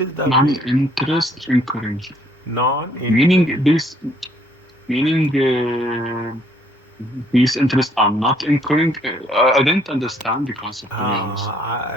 is the way. Non-interest incurring. Non-interest. Meaning these, meaning these interests are not incurring. I didn't understand the concept, to be honest.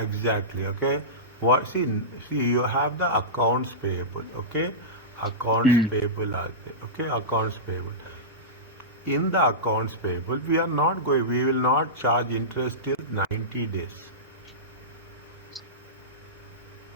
Exactly. Okay. What? See, you have the accounts payable. Okay, accounts Mm. payable are there. Okay, accounts payable. In the accounts payable, we are not going. We will not charge interest till 90 days.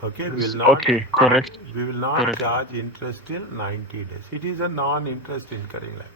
Okay, Okay, correct, we will not correct. charge interest till 90 days. It is a non-interest incurring line.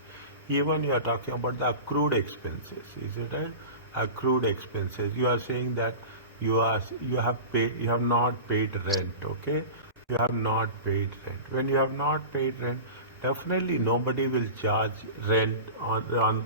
Even you are talking about the accrued expenses. Is it right? Accrued expenses. You are saying that you have not paid rent. Okay, you have not paid rent. When you have not paid rent, definitely nobody will charge rent on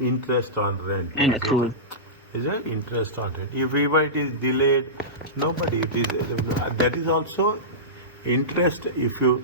interest on rent. And Is it? accrued. Is there interest on it? If even it is delayed, nobody. It is that is also interest. If you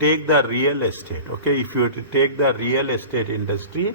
take the real estate, okay, if you take the real estate industry,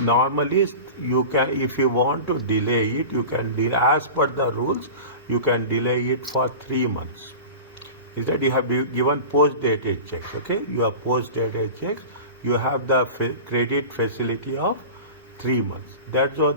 normally you can, if you want to delay it, you can as per the rules, you can delay it for 3 months. Is that you have given post dated checks, okay, you have post dated checks, you have the credit facility of 3 months. That's what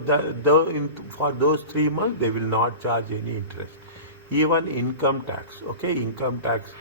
for those 3 months they will not charge any interest. Even income tax, okay, income tax,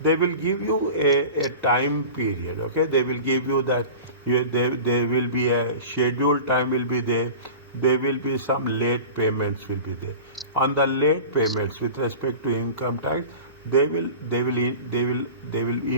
they will give you a time period, okay, they will give you that there will be a scheduled time will be there will be some late payments will be there. On the late payments with respect to income tax, they will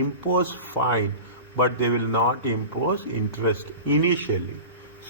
impose fine, but they will not impose interest initially.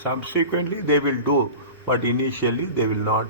Subsequently they will do, but initially they will not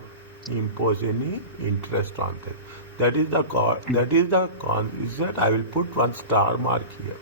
impose any interest on them. That is the that is the con. Is that I will put one star mark here.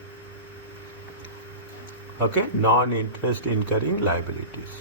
Okay, non-interest incurring liabilities.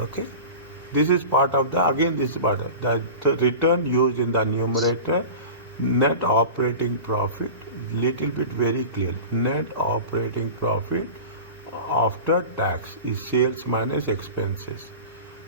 Okay, this is part of the, again this is part of the return used in the numerator. Net operating profit, little bit very clear. Net operating profit after tax is sales minus expenses.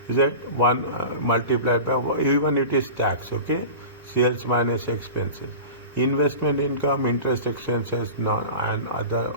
Is that one multiplied by, even it is tax, okay, sales minus expenses. Investment income, interest expenses, and other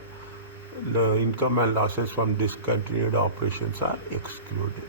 the income and losses from discontinued operations are excluded.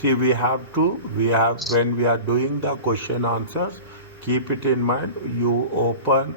See, we have, when we are doing the question answers, keep it in mind, you open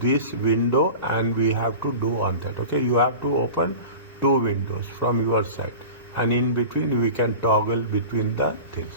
this window and we have to do on that. Okay, you have to open two windows from your side, and in between we can toggle between the things.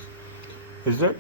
Is that?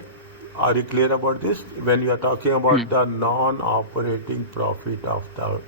Are you clear about this? When you are talking about Mm. the non-operating profit of the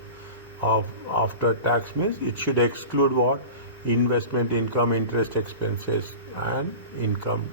of after tax, means it should exclude what? Investment income, interest expenses, and income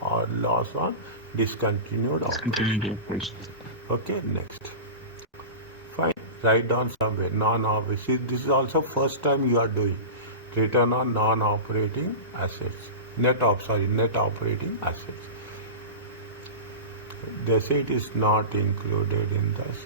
or loss on discontinued Continue operation. the operation. Okay, next. Fine. Write down somewhere. Non-operating. This is also first time you are doing. Return on non-operating assets. Net operating assets. They say it is not included in this.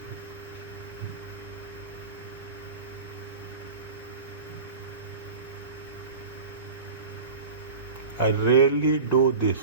I rarely do this.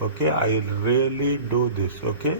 Okay, I rarely do this. Okay,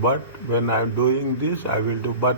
but when I'm doing this, I will do. But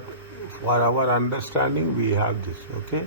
for our understanding, we have this. Okay,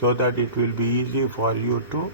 so that it will be easy for you to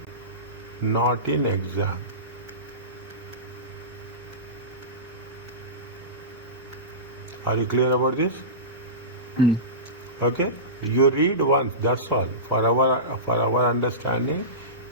not in exam. Are you clear about this? Mm. Okay, you read once. That's all. For our understanding,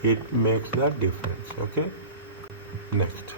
it makes the difference. Okay, next.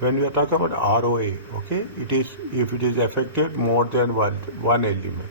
When we are talking about ROA, okay, it is if it is affected more than one element.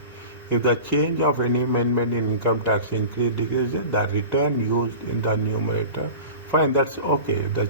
If the change of any amendment in income tax increase decreases, the return used in the numerator, fine, that's okay. If the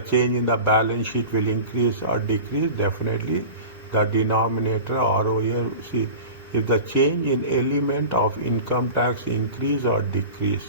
change in the balance sheet will increase or decrease, definitely the denominator ROA. See, if the change in element of income tax increase or decrease,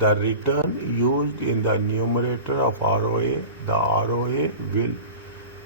the return used in the numerator of ROA, the ROA will,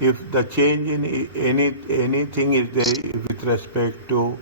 if the change in anything is there with respect to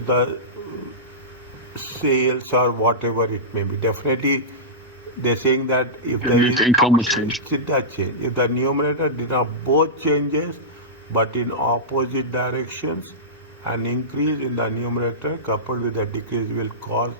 the sales or whatever it may be. Definitely, they're saying that if The there net is income will change. that change, if the numerator did not both changes, but in opposite directions, an increase in the numerator coupled with a decrease will cause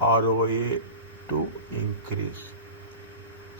ROA to increase.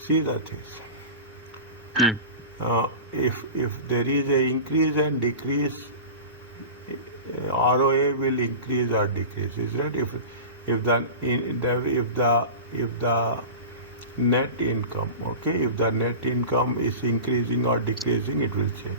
See the things. Yeah. If there is a increase and decrease, ROA will increase or decrease. Is that if the if the net income, okay, if the net income is increasing or decreasing, it will change.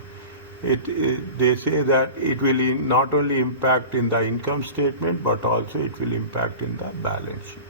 They say that it will not only impact in the income statement, but also it will impact in the balance sheet.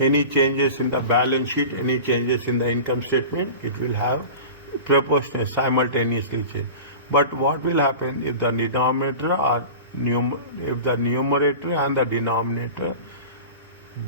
Any changes in the balance sheet, any changes in the income statement, it will have proportional, simultaneously change. But what will happen if the denominator or if the numerator and the denominator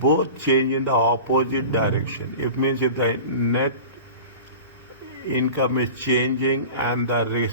both change in the opposite direction? It means if the net income is changing and the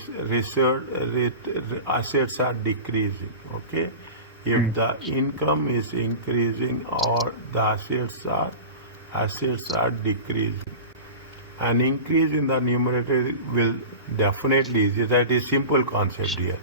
assets are decreasing, okay? If the income is increasing or the assets are decreasing, an increase in the numerator will definitely, that is simple concept here.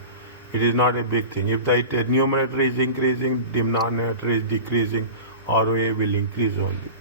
It is not a big thing. If the numerator is increasing, denominator is decreasing, ROA will increase only.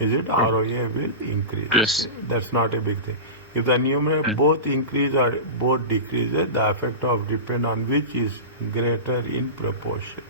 Is it? ROA will increase. Yes. Okay? That's not a big thing. If the numerator both increase or both decreases, the effect of depend on which is greater in proportion.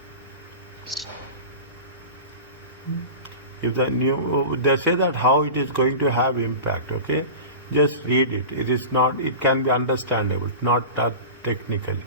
If they say that how it is going to have impact, okay? Just read it. It is not, it can be understandable, not that technically.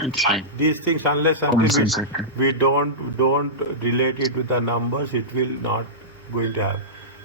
Okay. These things, unless until we don't relate it with the numbers, it will not going to have.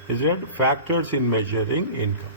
Is it factors in measuring income?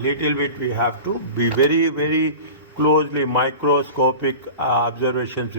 Little bit we have to be very closely microscopic observations.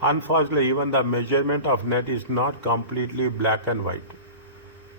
Unfortunately, even the measurement of net is not completely black and white.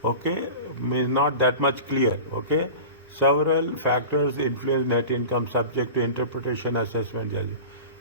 Okay, means not that much clear. Okay, several factors influence net income subject to interpretation, assessment, judgment.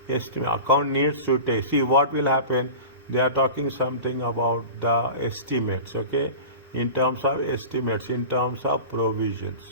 Estimate. Account needs to take. See what will happen. They are talking something about the estimates. Okay, in terms of estimates, in terms of provisions.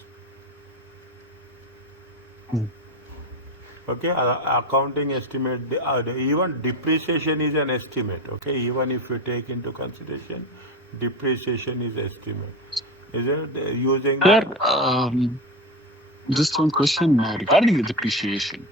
Okay, accounting estimate. Even depreciation is an estimate. Okay, even if you take into consideration, depreciation is estimate. Is it using? There, just one question regarding the depreciation.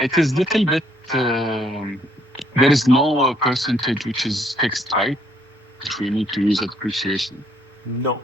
It is little bit, there is no percentage which is fixed, right? Which we need to use at depreciation. No.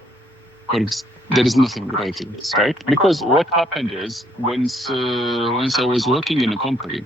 There is nothing right in this, right? Because what happened is, once I was working in a company,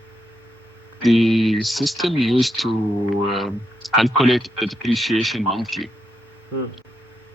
the system used to calculate the depreciation monthly.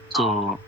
So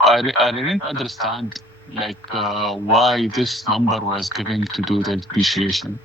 I didn't understand why this number was given to do the depreciation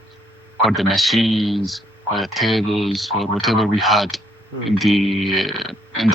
for the machines, or the tables, or whatever we had in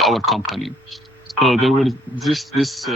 our company. So there was this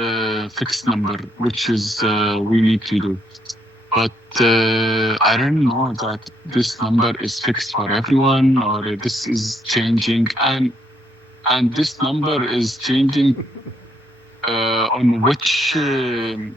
fixed number which is we need to do, but I don't know that this number is fixed for everyone or this is changing, and this number is changing on which in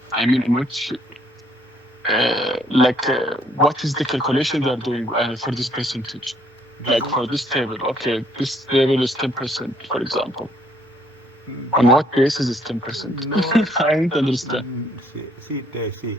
which what is the calculation they are doing for this percentage? Like for this table, okay, this table is 10%, for example. On what basis is 10%? No, I don't understand. See.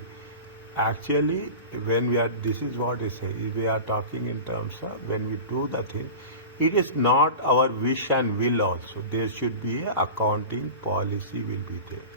Actually, when we are, this is what I say. We are talking in terms of when we do the thing. It is not our wish and will also. There should be a accounting policy will be there.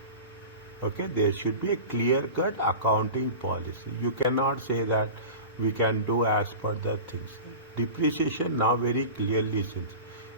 Okay, there should be a clear-cut accounting policy. You cannot say that we can do as per the things. Depreciation now very clearly says.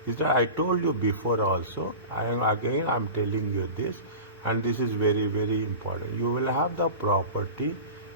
Is that I told you before also. I'm telling you this, and this is very important. You will have the property,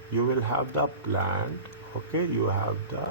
you will have the plant. Okay, you have the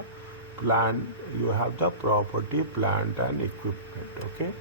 plant, you have the property, plant, and equipment. Okay,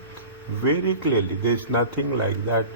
very clearly. There is nothing like that.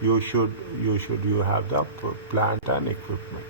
you have the plant and equipment.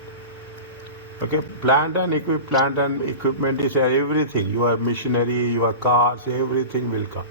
Okay, plant and equipment is everything. Your machinery, your cars, everything will come.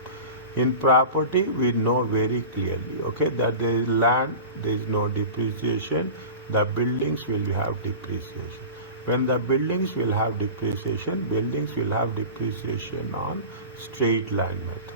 In property, we know very clearly, okay, that there is land, there is no depreciation. The buildings will have depreciation. When the buildings will have depreciation, buildings will have depreciation on straight line method.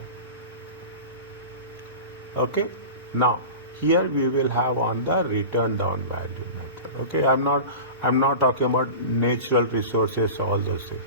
Okay, now here we will have on the return down value method. Okay, I'm not talking about natural resources, all those things.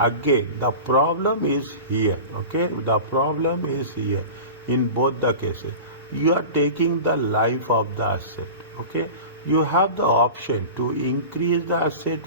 Again, the problem is here. Okay, the problem is here in both the cases. You are taking the life of the asset. Okay, you have the option to increase the asset,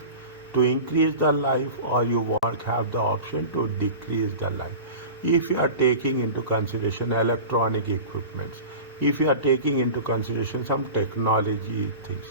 to increase the life, or you have the option to decrease the life. If you are taking into consideration electronic equipments, if you are taking into consideration some technology things,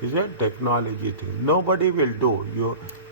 is a technology thing. Nobody will do.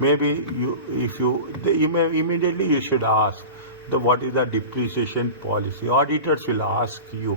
Immediately you should ask what is the depreciation policy. Auditors will ask you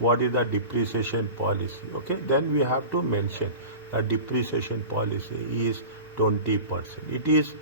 what is the depreciation policy. Okay, then we have to mention the depreciation policy is 20%. It is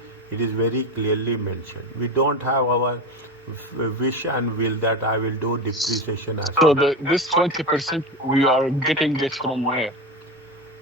very clearly mentioned. We don't have our wish and will that I will do depreciation as So well. this 20% we are getting it from where?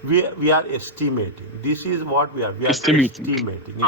We are estimating. This is what we are. We are Estimating. estimating.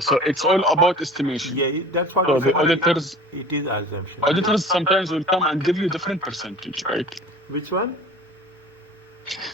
So it's all about estimation. Yeah, that's what So we the said. auditors It is assumption. auditors sometimes will come and give you different percentage, right? Which one?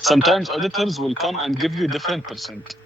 Sometimes auditors will come and give you different percent.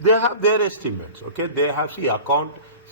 They have their estimates. Okay, they have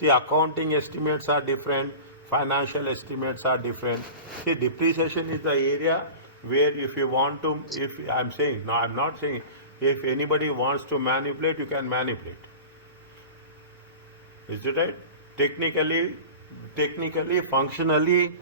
accounting estimates are different. Financial estimates are different. See, depreciation is the area where if you want to, if I'm saying, no, I'm not saying, if anybody wants to manipulate, you can manipulate. Is it right? Technically, functionally,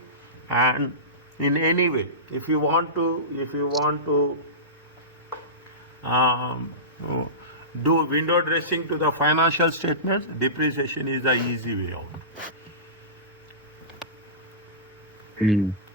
and in any way. If you want to do window dressing to the financial statements, depreciation is the easy way out.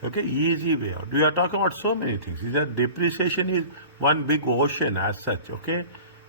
Okay, easy way out. We are talking about so many things. Is that depreciation is one big ocean as such. Okay,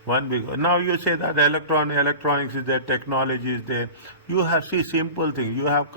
one big. Now you say that electronics is there, technology is there. You have simple thing. You have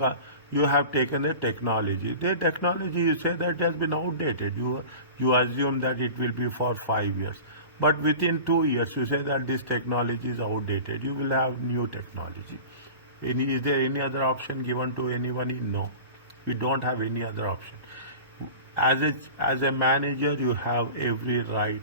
taken the technology. The technology, you say that it has been outdated. You assume that it will be for 5 years. But within 2 years, you say that this technology is outdated. You will have new technology. Is there any other option given to anyone? No. We don't have any other option. As a manager, you have every right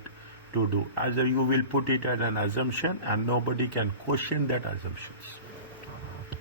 to do. You will put it as an assumption, and nobody can question that assumptions.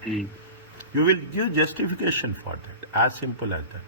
You will give justification for that. As simple as that.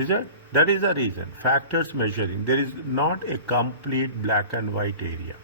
Is that? That is the reason. Factors measuring. There is not a complete black and white area.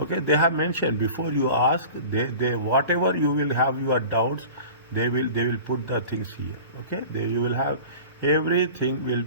Okay, they have mentioned before you ask, they whatever you will have your doubts, they will put the things here. Okay, you will have everything will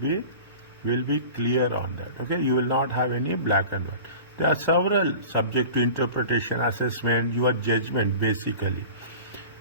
be clear on that. Okay, you will not have any black and white. There are several subject to interpretation, assessment, your judgment basically.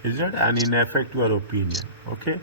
Is that? And in effect your opinion. Okay,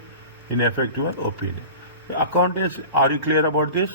in effect your opinion. Accountants, are you clear about this?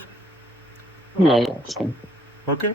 Yeah. Okay.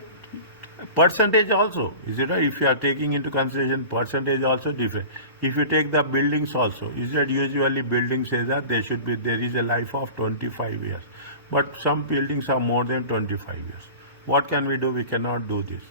Percentage also, is it right? If you are taking into consideration percentage also different. If you take the buildings also, is that usually buildings say that there is a life of 25 years. But some buildings are more than 25 years. What can we do? We cannot do this.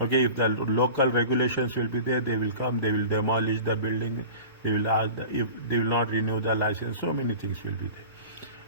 Okay, if the local regulations will be there, they will come, they will demolish the building, they will ask if they will not renew the license, so many things will be there.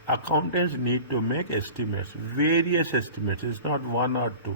Accountants need to make estimates, various estimates. It's not one or two.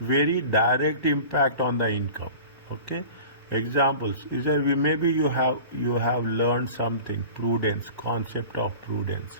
Very direct impact on the income. Okay. Examples is that maybe you have learned something. Prudence, concept of prudence.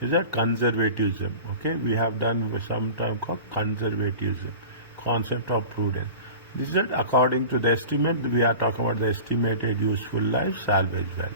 Is that conservatism? Okay. We have done some time called conservatism, concept of prudence. This is that according to the estimate. We are talking about the estimated useful life, salvage value.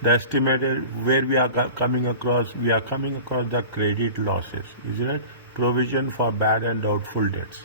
The estimated where we are coming across the credit losses. Is it right? Provision for bad and doubtful debts.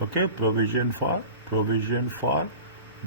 Okay, provision for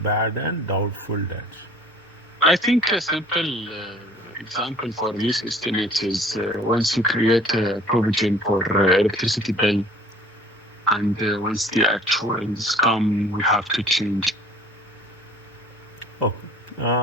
bad and doubtful debts. I think a simple example for these estimates is once you create a provision for electricity bill, and once the actuals come, we have to change Okay.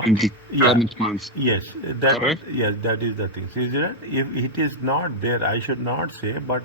in the Yeah. current month. Yes. That. Correct? Yes. That is the thing. Is it? If it is not there, I should not say. But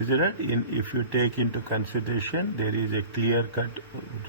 is it? If you take into consideration, there is a clear-cut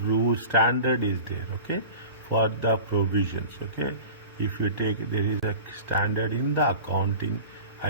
rule standard is there. Okay, for the provisions. Okay. If you take, there is a standard in the accounting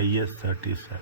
IS 37.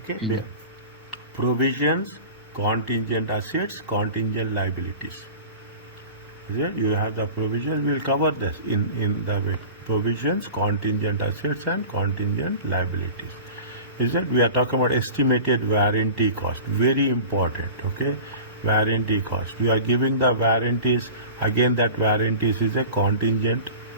Okay. There. Provisions, contingent assets, contingent liabilities. Is it? You have the provisions. We will cover this in the way. Provisions, contingent assets, and contingent liabilities. Is it? We are talking about estimated warranty cost. Very important. Okay. Warranty cost. We are giving the warranties. Again, that warranties is a contingent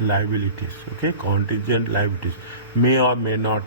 liabilities. Okay. Contingent liabilities may or may not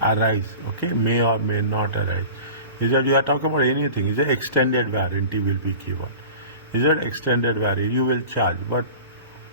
arise. Okay. May or may not arise. Is that you are talking about anything? Is it extended warranty will be given? Is that extended warranty? You will charge, but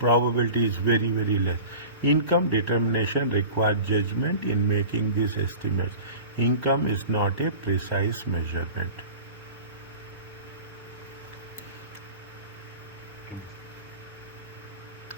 probability is very, very less. Income determination requires judgment in making these estimates. Income is not a precise measurement.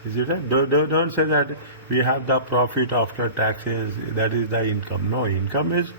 Is it right? Don't say that we have the profit after taxes, that is the income. No, income is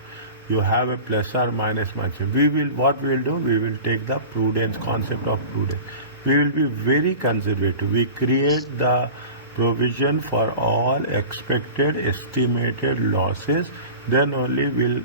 you have a plus or minus much. What we will do, we will take the prudence, concept of prudence. We will be very conservative. We create the provision for all expected estimated losses, then only we'll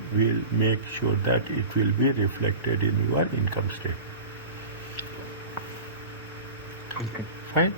make sure that it will be reflected in your income statement. Okay. Fine.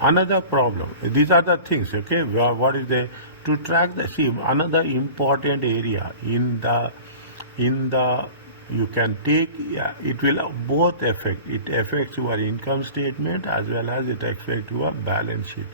Another problem. These are the things. Okay. What is the to track the another important area in the you can take, it will both affect. It affects your income statement as well as it affects your balance sheet.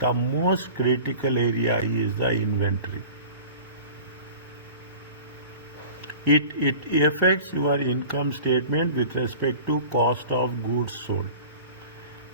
The most critical area is the inventory. It affects your income statement with respect to cost of goods sold.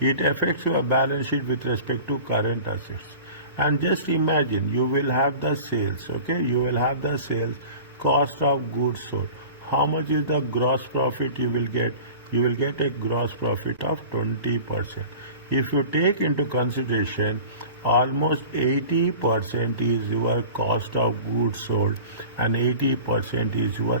It affects your balance sheet with respect to current assets. And just imagine, you will have the sales, okay? You will have the sales, cost of goods sold. How much is the gross profit you will get? You will get a gross profit of 20%. If you take into consideration, almost 80% is your cost of goods sold and 80% is your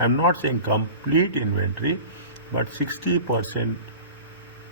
I'm not saying complete inventory, but 60%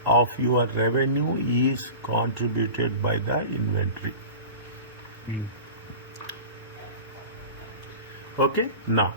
of your revenue is contributed by the inventory. Okay, now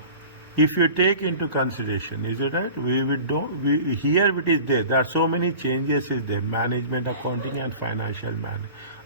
if you take into consideration, is it right? Here it is there. There are so many changes is there. Management accounting and financial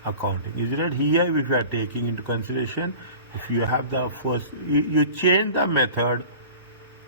accounting. Is it right? Here if you are taking into consideration, if you have the first, you change the method,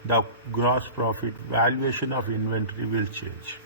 the gross profit, valuation of inventory will change.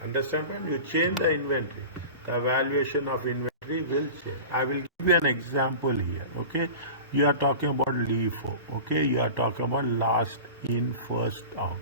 Understand? You change the inventory, the valuation of inventory will change. I will give you an example here. Okay, you are talking about LIFO. Okay, you are talking about last in, first out.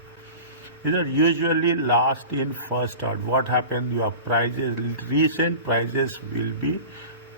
Is that usually last in, first out? What happens? Your prices, recent prices will be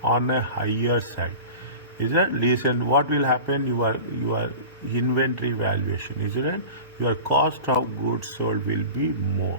on a higher side. Is that recent? What will happen? Your inventory valuation. Is it? Your cost of goods sold will be more.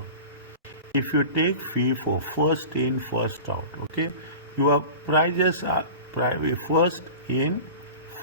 If you take FIFO, first in, first out, okay, your prices are first in,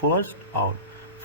first out.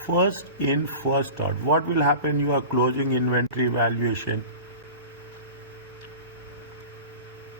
First in, first out. What will happen? Your closing inventory valuation.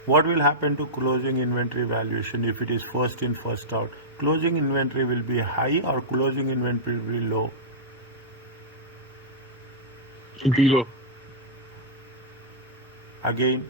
What will happen to closing inventory valuation if it is first in, first out? Closing inventory will be high or closing inventory will be low? It will be low. Again,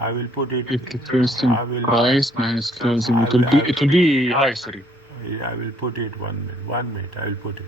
I will put it. If the first in price minus closing, it will be high. Sorry. I will put it 1 minute. 1 minute. I will put it.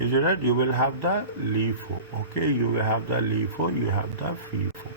Is it right? You will have the LIFO. Okay. You will have the LIFO. You have the FIFO.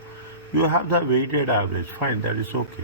You have the weighted average. Fine. That is okay.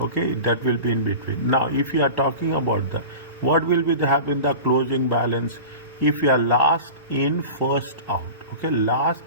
Okay. That will be in between. Now, if you are talking about what will be happen the closing balance? If you are last in, first out. Okay. Last.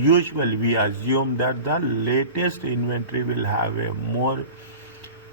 Usually we assume that the latest inventory will have a more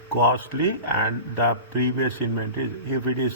costly and the previous inventory, if it is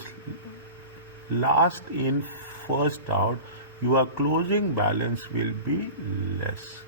last in first out, your closing balance will be less.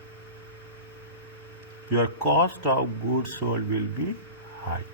Your cost of goods sold will be high.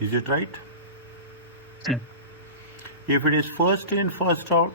Is it right? Yeah. If it is first in first out,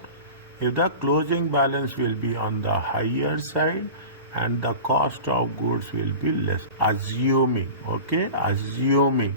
if the closing balance will be on the higher side and the cost of goods will be less, assuming, okay, assuming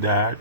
that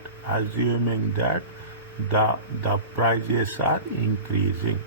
the prices are increasing.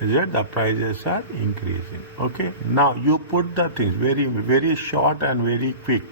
Is that the prices are increasing? Okay. Now you put the things very short and very quick.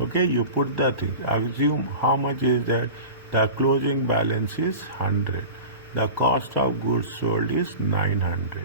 Okay, you put the things. Assume how much is that? The closing balance is 100. The cost of goods sold is 900.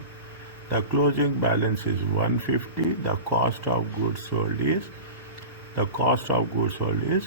The closing balance is 150. The cost of goods sold is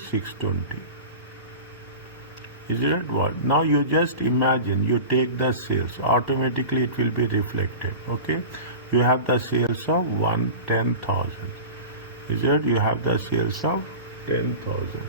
620. Is it what? Now you just imagine, you take the sales, automatically it will be reflected. Okay, you have the sales of 10,000. Is it? You have the sales of 10,000.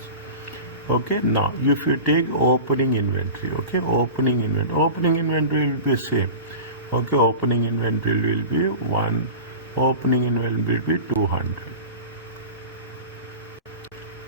Okay, now if you take opening inventory, okay, opening inventory will be same. Okay, opening inventory will be 200.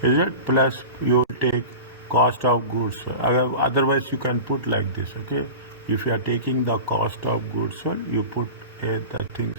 Is it? Plus you take cost of goods sold. Otherwise you can put like this. Okay, if you are taking the cost of goods sold, you put the things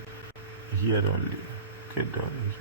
here only. Okay, done.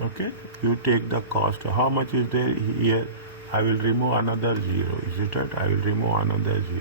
Okay, you take the cost. How much is there here? I will remove another 0. Is it right? I will remove another 0.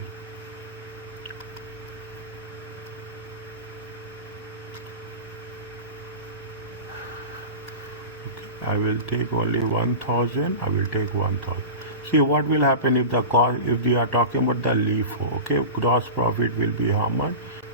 I will take only 1,000. I will take 1,000. See what will happen if the cost, if we are talking about the LIFO, okay, gross profit will be how much?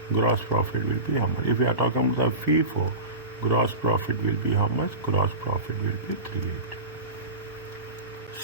Gross profit will be how much? If we are talking about the FIFO, gross profit will be how much? Gross profit will be 380.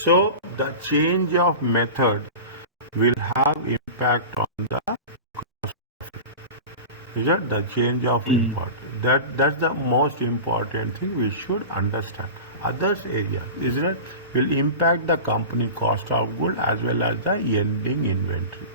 So the change of method will have impact on the gross profit. Is that the change of import? That's the most important thing we should understand. Others areas is that will impact the company cost of goods as well as the ending inventory.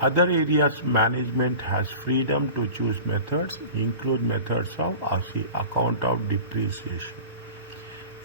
Other areas management has freedom to choose methods, include methods of account of depreciation,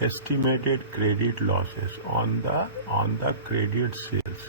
estimated credit losses on the credit sales.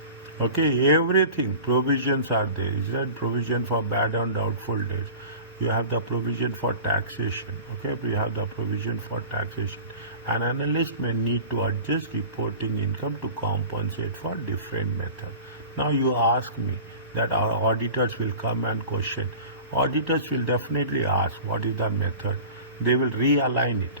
Okay, everything, provisions are there. Is that provision for bad and doubtful debts? You have the provision for taxation. Okay, we have the provision for taxation. An analyst may need to adjust reporting income to compensate for different methods. Now you ask me that our auditors will come and question. Auditors will definitely ask what is the method. They will realign it.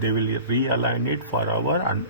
They will realign it for our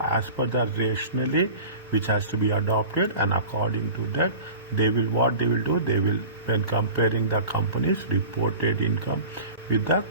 as per the rationale which has to be adopted, and according to that they will do, when comparing the company's reported income with the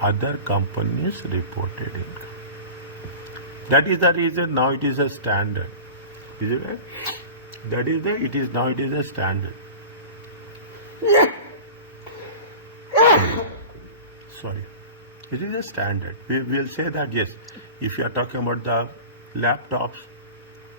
other companies' reported income. That is the reason now it is a standard. Is it right? That is it is a standard. Sorry. It is a standard. We will say that yes, if you are talking about the laptops,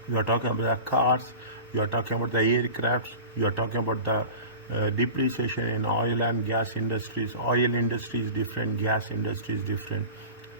you are talking about the cars, you are talking about the aircrafts, you are talking about the depreciation in oil and gas industries. Oil industry is different, gas industry is different,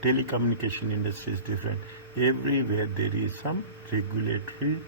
telecommunication industry is different. Everywhere there is some regulatory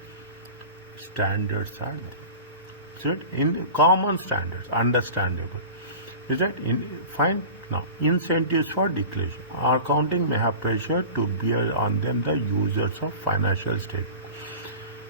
standards are there. So in common standards, understandable. Is that fine? Now, incentives for declaration. Our accounting may have pressure to bear on them, the users of financial statements.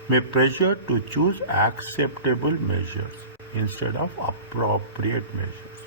May pressure to choose acceptable measures instead of appropriate measures.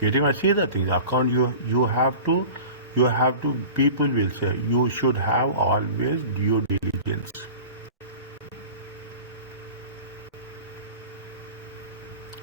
Getting I see the things. Account you have to people will say you should have always due diligence.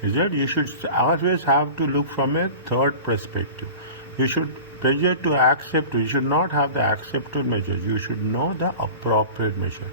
Is that you should always have to look from a third perspective. You should pressure to accept. You should not have the accepted measures. You should know the appropriate measure,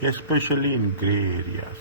especially in gray areas.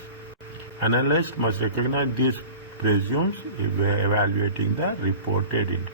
Analysts must recognize these presumes evaluating the reported in,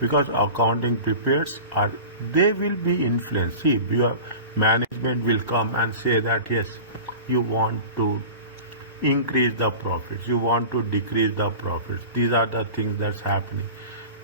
because accounting prepares are they will be influenced. See, your management will come and say that yes, you want to increase the profits, you want to decrease the profits. These are the things that's happening.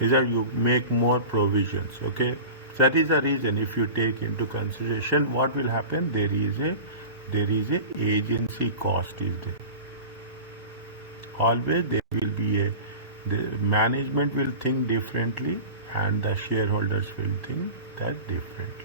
Is that you make more provisions, okay? That is the reason. If you take into consideration what will happen, there is a agency cost is there. Always there will be the management will think differently and the shareholders will think that differently.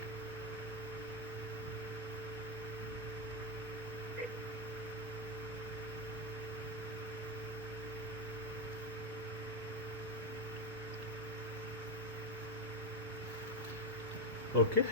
Okay?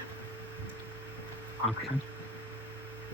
Okay.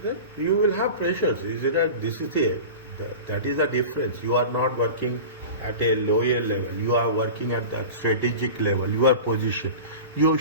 That you will have pressures. Is it that this is that is the difference. You are not working at a lower level. You are working at the strategic level. Your position. You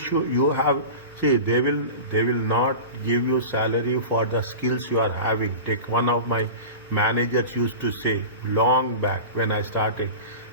have see they will not give you salary for the skills you are having. Take one of my managers used to say long back when I started.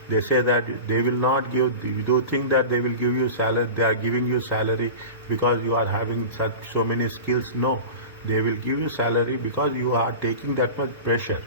They say that they will not give. You do think that they will give you salary? They are giving you salary because you are having so many skills. No, they will give you salary because you are taking that much pressure.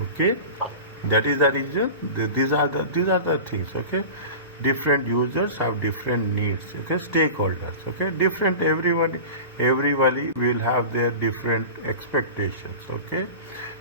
Okay, that is the reason. These are the things. Okay, different users have different needs. Okay, stakeholders. Okay, different everybody will have their different expectations. Okay,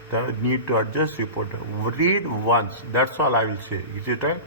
the need to adjust report. Read once. That's all I will say. Is it right?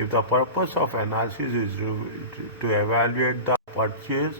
If the purpose of analysis is to evaluate the purchase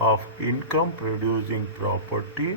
of income producing property,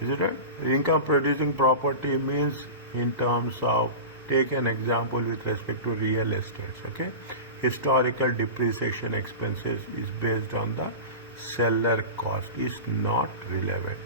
is it right? Income producing property means in terms of, take an example with respect to real estate. Okay, historical depreciation expenses is based on the seller cost, is not relevant.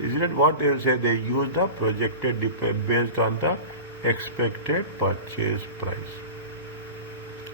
Isn't it what they will say? They use the projected based on the expected purchase price.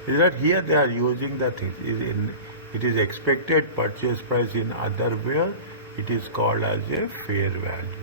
Is that here they are using the things? It is expected purchase price in other way. It is called as a fair value.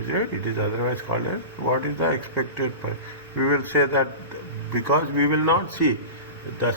Is it? It is otherwise called as what is the expected price. We will say that because we will not see that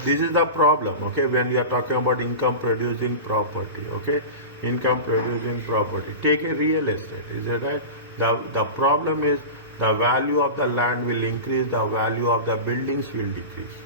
this is the problem. Okay, when we are talking about income producing property. Okay, income producing property. Take a real estate. Is it right? The problem is the value of the land will increase, the value of the buildings will decrease.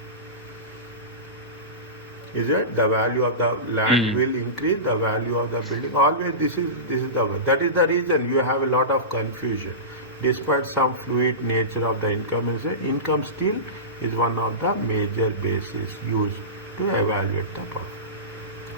Is it? The value of the land will increase, the value of the building. Always this is the way. That is the reason you have a lot of confusion. Despite some fluid nature of the income, income still is one of the major bases used to evaluate the profit.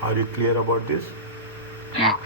Are you clear about this? Yeah.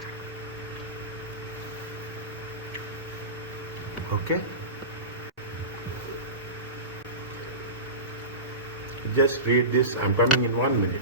Okay. Just read this. I'm coming in 1 minute.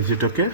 Is it okay?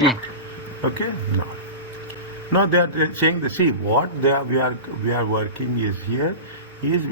Yeah. Okay? No. No, they're saying the see what we are working is here is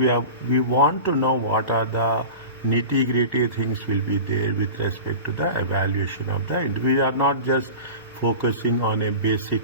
we want to know what are the nitty gritty things will be there with respect to the evaluation of the we are not just focusing on a basic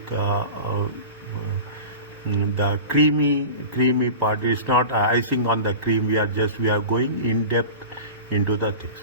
the creamy part is not icing on the cream. We are going in depth into the things.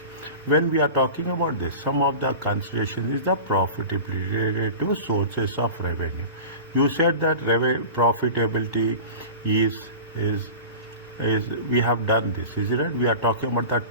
When we are talking about this, some of the considerations is the profitability related to sources of revenue. You said that profitability is we have done this, is it right? We are talking about the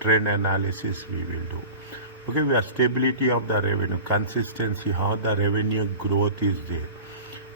trend analysis we will do. Okay, we have stability of the revenue, consistency, how the revenue growth is there.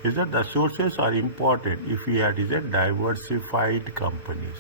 Is that the sources are important if we had is a diversified companies.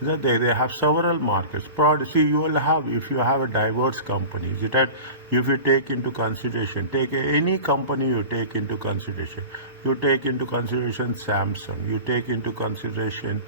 Is that they have several markets. See, you will have if you have a diverse company. Is that if you take into consideration, take any company you take into consideration. You take into consideration Samsung. You take into consideration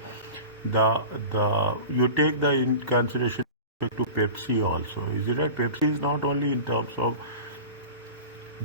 you take the in consideration to Pepsi also. Is it right? Pepsi is not only in terms of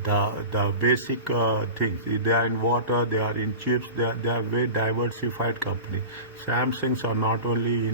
the basic things. They are in water, they are in chips, they are very diversified company. Samsungs are not only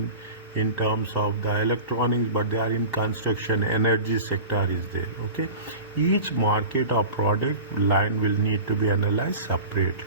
in terms of the electronics, but they are in construction, energy sector is there. Okay, each market or product line will need to be analyzed separately.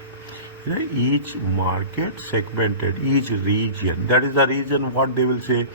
Each market segmented, each region. That is the region what they will say.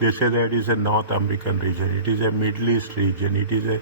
They say that it is a North American region, it is a Middle East region, it is a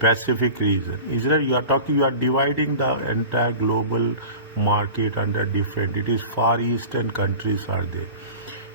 Pacific region. Israel, you are dividing the entire global market under different. It is Far Eastern countries are there.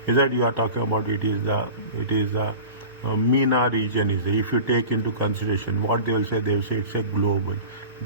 Israel, you are talking about it is the MENA region is there. If you take into consideration what they will say it's a global.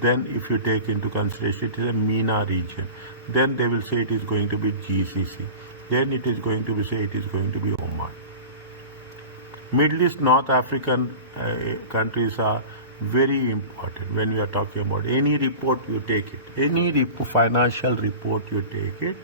Then if you take into consideration it is a MENA region. Then they will say it is going to be GCC. Then it is going to be it is going to be Oman. Middle East, North African countries are very important when we are talking about any report you take it, any financial report you take it,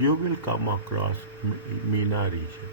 you will come across MENA region.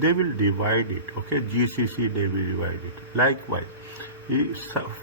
They will divide it, okay, GCC they will divide it. Likewise,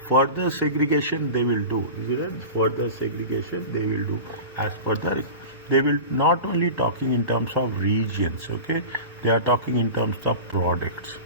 further segregation they will do, is it right? Further segregation they will do as per the, they will not only talking in terms of regions, okay, they are talking in terms of products.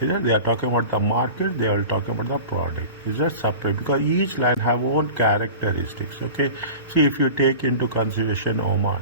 They are talking about the market, they are talking about the product. It's just separate because each line have own characteristics. Okay. See, if you take into consideration Oman,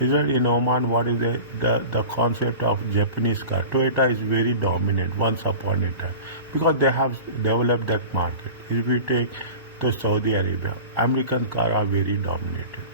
is that in Oman what is the concept of Japanese car? Toyota is very dominant once upon a time because they have developed that market. If you take the Saudi Arabia, American car are very dominated.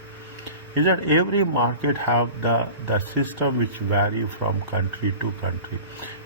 Is that every market have the system which vary from country to country.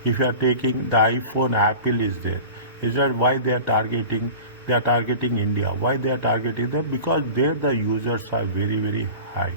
If you are taking the iPhone, Apple is there. Is that why they are targeting? They are targeting India. Why they are targeting them? Because there the users are very, very high.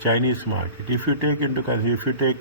Chinese market. If you take into consideration, if you take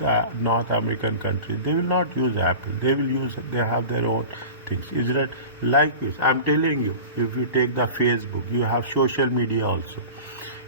the North American countries, they will not use Apple. They will use. They have their own things. Is that like this? I'm telling you. If you take the Facebook, you have social media also.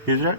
Is that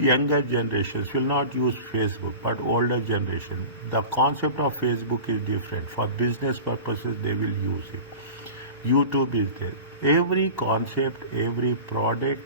younger generations will not use Facebook, but older generation. The concept of Facebook is different. For business purposes, they will use it. YouTube is there. Every concept, every product,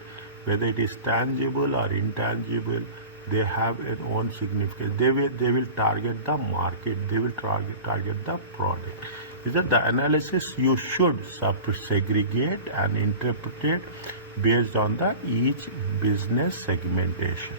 whether it is tangible or intangible, they have an own significance. They will target the market. They will target the product. Is that the analysis you should segregate and interpret it based on the each business segmentation.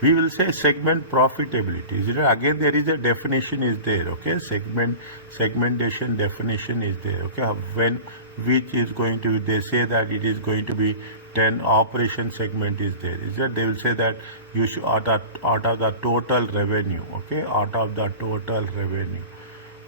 We will say segment profitability. Again, there is a definition is there. Okay, segmentation definition is there. Okay, when which is going to be, they say that it is going to be 10 operation segment is there. Is that they will say that you should out of the total revenue. Okay, out of the total revenue.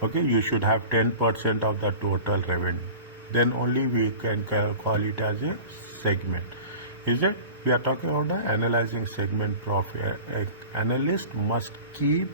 Okay, you should have 10% of the total revenue. Then only we can call it as a segment. Is it? We are talking about the analyzing segment profit. Analyst must see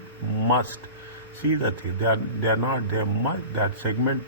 the thing. That segment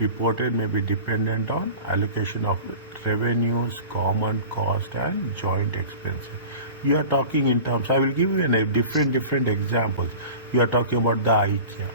reported may be dependent on allocation of revenues, common cost, and joint expenses. You are talking in terms, I will give you different examples. You are talking about the IKEA.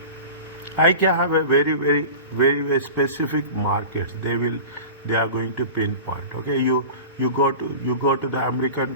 IKEA have a very specific markets. They are going to pinpoint. Okay, you go to the American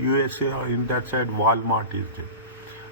USA, or in that side Walmart is there.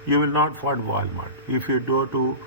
You will not find Walmart. If you go to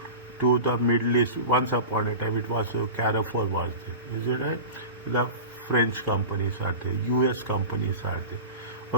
the Middle East, once upon a time it was Carrefour was there. Is it right? The French companies are there. US companies are there.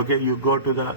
Okay, you go to the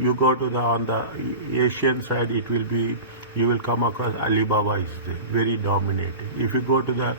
on the Asian side, it will be, you will come across Alibaba is there, very dominating. If you go to the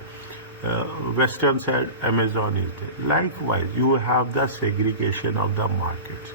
western side, Amazon is there. Likewise, you have the segregation of the markets.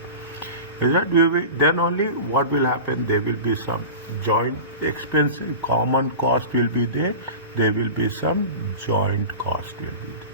Is that then only what will happen? There will be some joint expense, common cost will be there. There will be some joint cost will be there.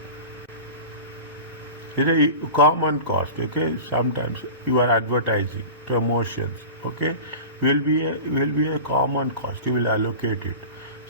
It's a common cost, okay? Sometimes your advertising, promotions, okay, will be a common cost. You will allocate it.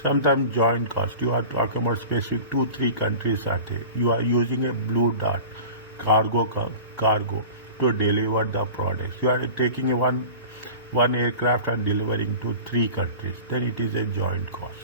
Sometimes joint cost. You are talking about specific 2-3 countries are there. You are using a blue dart cargo to deliver the products. You are taking a one aircraft and delivering to 3 countries. Then it is a joint cost.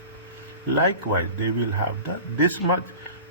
Likewise, they will have this much.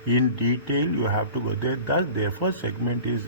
In detail, you have to go there. Thus, therefore, segment is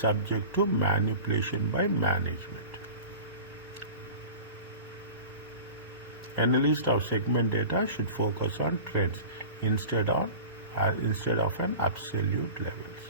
subject to manipulation by management. Analyst of segment data should focus on trends instead of an absolute levels.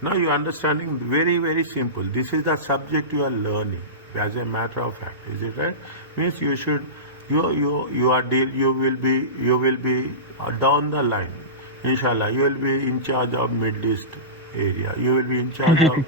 Now you are understanding very simple. This is the subject you are learning. As a matter of fact, is it right? Means you should. You will be down the line, inshallah. You will be in charge of Middle East area. You will be in charge of.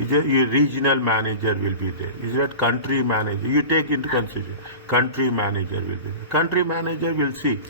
Your regional manager will be there. Is that country manager? You take into consideration. Country manager will be there. Country manager will see.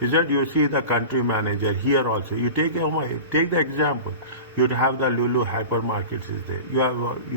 Is that you see the country manager here also? You take the example. You have the Lulu hypermarkets is there. You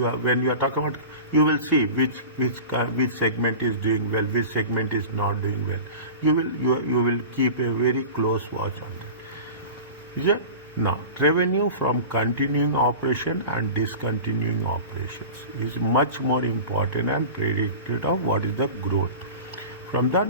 have when you are talking about, you will see which segment is doing well, which segment is not doing well. You will keep a very close watch on that. Is it? Now, revenue from continuing operation and discontinuing operations is much more important and predicted of what is the growth from the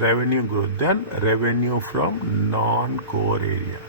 revenue growth than revenue from non-core areas.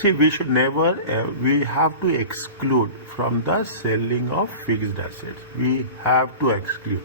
See, we should never, we have to exclude from the selling of fixed assets. We have to exclude.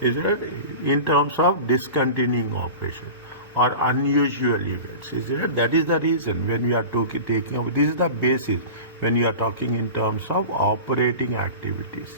Is it in terms of discontinuing operation or unusual events? Is it? That is the reason when we are taking over. This is the basis when you are talking in terms of operating activities.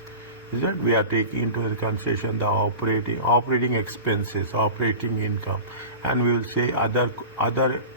Is that we are taking into consideration the operating expenses, operating income, and we will say other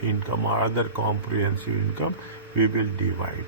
income or other comprehensive income, we will divide.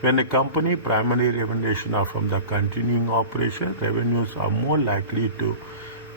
When a company primary revenues are from the continuing operation, revenues are more likely to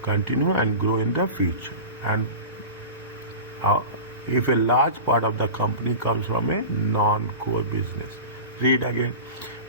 continue and grow in the future. And if a large part of the company comes from a non-core business. Read again.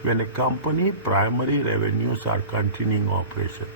When a company primary revenues are continuing operation,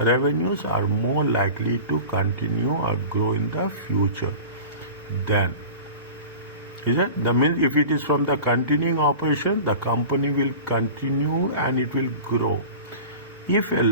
revenues are more likely to continue or grow in the future than. Is it? That means if it is from the continuing operation, the company will continue and it will grow. If a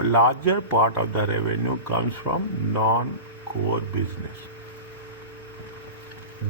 larger part of the revenue comes from non-core business,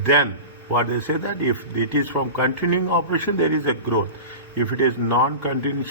then what they say that if it is from continuing operation, there is a growth. If it is non-continuing,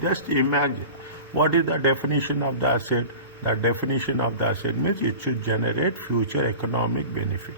just imagine what is the definition of the asset. The definition of the asset means it should generate future economic benefit.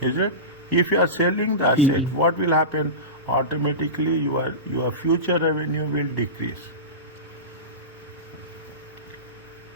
Is it? If you are selling the asset, what will happen? Automatically your future revenue will decrease.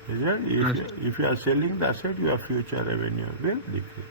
Is it? If you are selling the asset, your future revenue will decrease.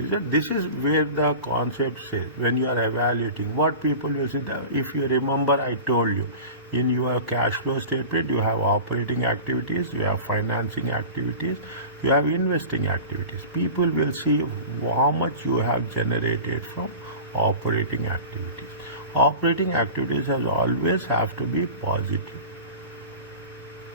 Is it? This is where the concept says, when you are evaluating, what people will say, if you remember I told you, in your cash flow statement, you have operating activities, you have financing activities, you have investing activities. People will see how much you have generated from operating activities. Operating activities always have to be positive.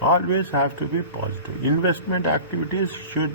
Always have to be positive. Investment activities should,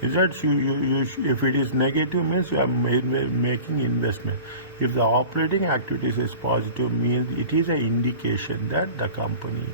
is that if it is negative means you are making investment. If the operating activities is positive means it is an indication that the company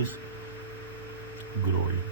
is growing.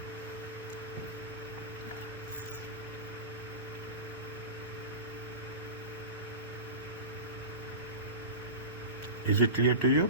Is it clear to you?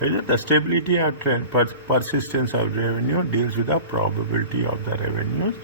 The stability of trend, persistence of revenue deals with the probability of the revenues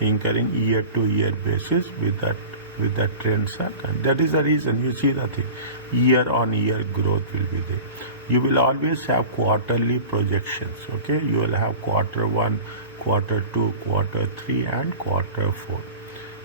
incurring year-to-year basis with the trends. And that is the reason you see the thing. Year-on-year growth will be there. You will always have quarterly projections. Okay, you will have quarter 1, quarter 2, quarter 3, and quarter 4.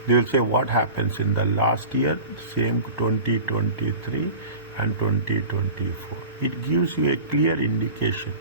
They will say what happens in the last year, same 2023 and 2024. It gives you a clear indication.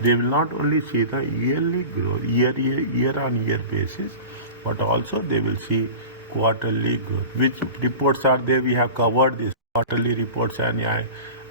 They will not only see the yearly growth, year on year basis, but also they will see quarterly growth. Which reports are there? We have covered this quarterly reports and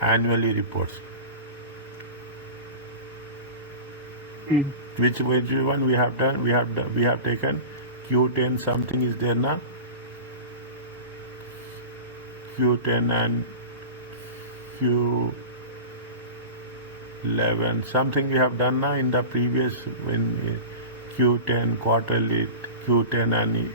annually reports. Which one we have done? We have taken Q10 something is there now. Q10 and Q11 something we have done now in the previous in Q10 quarterly Q10 and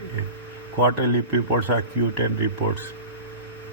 quarterly reports are Q10 reports.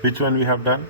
Which one we have done?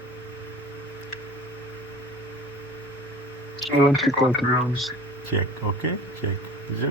I don't recall, to be honest. Check. Okay, check.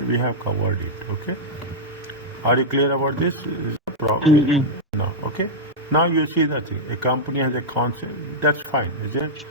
We have covered it. Okay. Are you clear about this? No. Okay. Now you see the thing. A company has a concept. That's fine. Is it?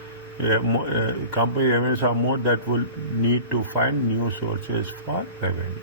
Company revenues are more that will need to find new sources for revenue.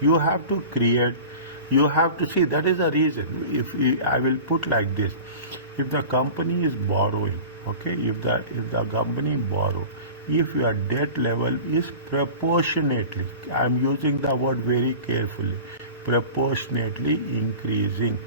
You have to create. You have to see. That is the reason. If I will put like this, if the company is borrowing, okay, if the company borrow, if your debt level is proportionately, I am using the word very carefully, proportionately increasing,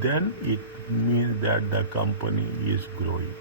then it means that the company is growing.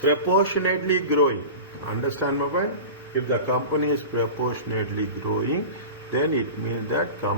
Proportionately growing. Understand, Mobile? If the company is proportionately growing, then it means that the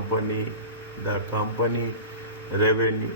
company revenue,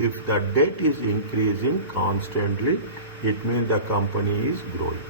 if the debt is increasing constantly, it means the company is growing.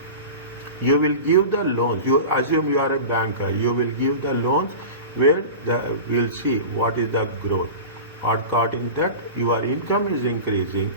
You will give the loans. You assume you are a banker. You will give the loans where we'll see what is the growth. According that your income is increasing,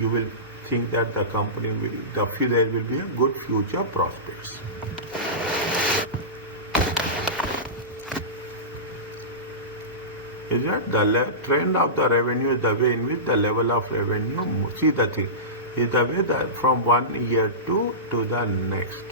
you will think that the company there will be a good future prospects. Is that the trend of the revenue is the way in which the level of revenue, see the thing, is the way that from one year to the next.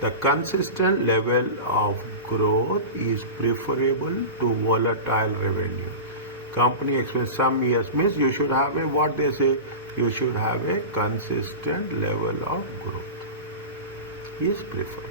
The consistent level of growth is preferable to volatile revenue. Company expense some years means you should have what they say, you should have a consistent level of growth. Is preferable.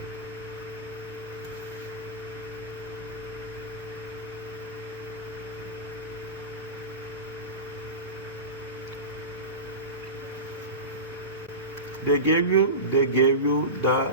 They gave you the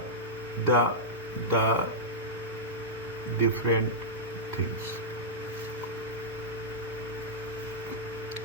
different things.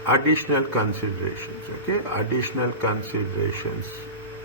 Additional considerations, okay? Additional considerations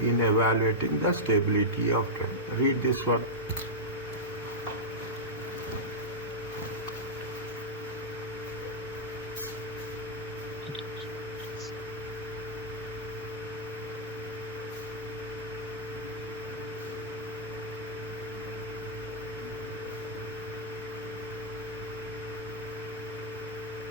in evaluating the stability of trend. Read this one.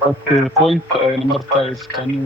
But point number 5, can you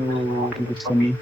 read it for me?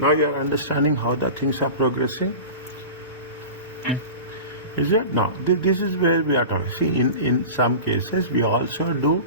Now you are understanding how the things are progressing. Mm. Is it? Now, this is where we are talking. See, in some cases, we also do,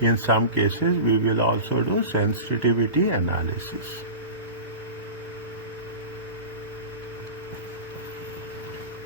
in some cases, we will also do sensitivity analysis.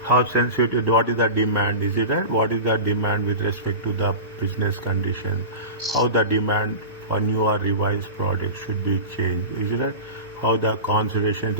How sensitive, what is the demand, is it right? What is the demand with respect to the business condition? How the demand for new or revised products should be changed, is it right? How the concentration,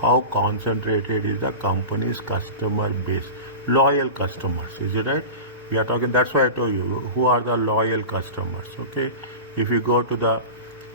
how concentrated is the company's customer base, loyal customers, is it right? We are talking, that's why I told you, who are the loyal customers, okay? If you go to the,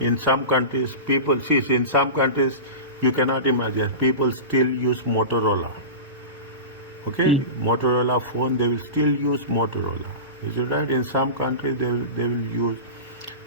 in some countries, people, see, in some countries, you cannot imagine, people still use Motorola. Okay, Mm. Motorola phone, they will still use Motorola. Is it right? In some countries, they will use,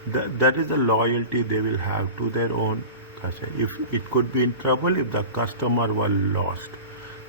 that is the loyalty they will have to their own customer. If it could be in trouble, if the customer were lost.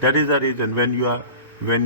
That is the reason when you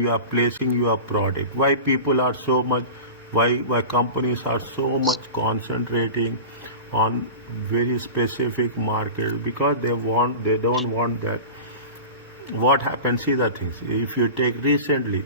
are placing your product, why people are so much, why companies are so much concentrating on very specific market, because they don't want that. What happens, see the things, if you take recently,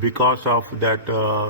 because of that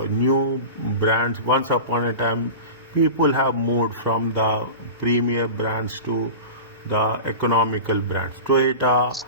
new brands, once upon a time people have moved from the premier brands to the economical brands. Toyota,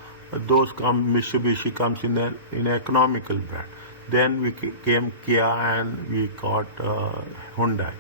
those come, Mitsubishi comes in an economical brand. Then we came Kia and we got Hyundai.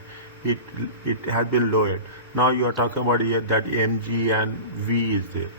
It it has been lowered. Now you are talking about that MG and V is there.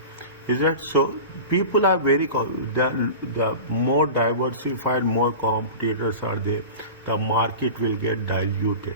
Is that so? People are very the more diversified, more competitors are there. The market will get diluted.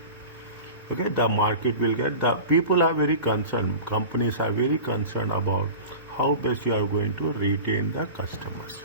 Okay, the market will get, the people are very concerned. Companies are very concerned about how best you are going to retain the customers.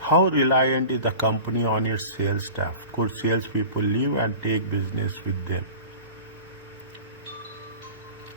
How reliant is the company on its sales staff? Could salespeople leave and take business with them?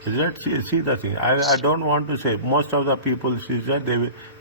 Is that, see the thing? I don't want to say most of the people see that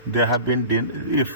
they have been if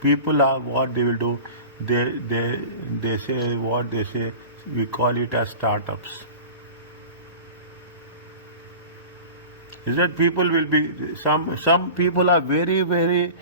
people are what they will do, they say what they say, we call it as startups. Is that people will be, some people are very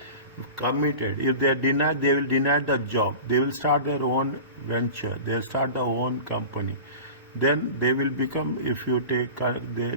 committed. If they are denied, they will deny the job. They will start their own venture. They will start their own company. Then they will become, if you they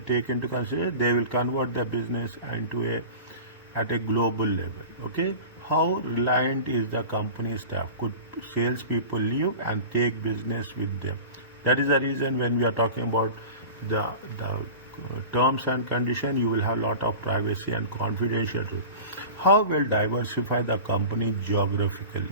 take into consideration, they will convert the business into at a global level. Okay, how reliant is the company staff? Could salespeople leave and take business with them? That is the reason when we are talking about the terms and condition, you will have a lot of privacy and confidentiality. How well diversify the company geographically?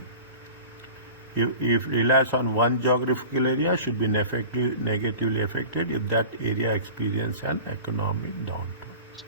If relies on one geographical area, should be negatively affected if that area experiences an economic downturn.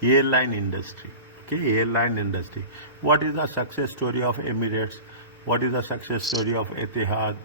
Airline industry. Okay, airline industry. What is the success story of Emirates? What is the success story of Etihad,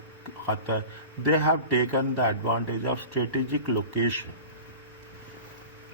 Qatar? They have taken the advantage of strategic location.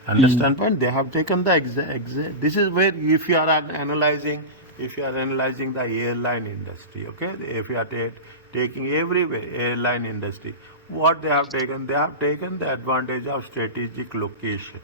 Understand point? They have taken the exact. This is where if you are analyzing the airline industry, okay, if you are taking everywhere airline industry, what they have taken the advantage of strategic location.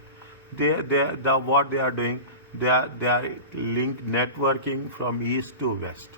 What they are doing, they are linked networking from east to west.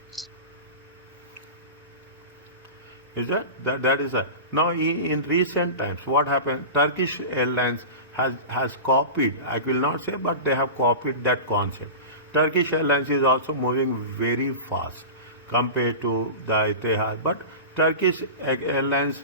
Is that is a, now in recent times what happened, Turkish Airlines has copied, I will not say, but they have copied that concept. Turkish Airlines is also moving very fast compared to the Etihad, but Turkish Airlines,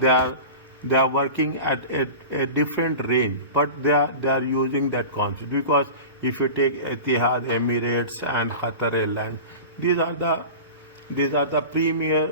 they are working at a different range, but they are using that concept, because if you take Etihad, Emirates and Qatar Airlines, these are the premier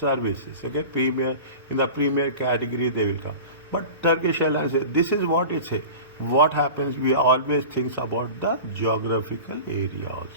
services, okay, premier, in the premier category they will come. But Turkish Airlines, this is what it says. What happens, we always think about the geographical area also.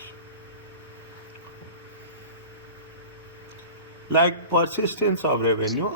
Like persistence of revenue,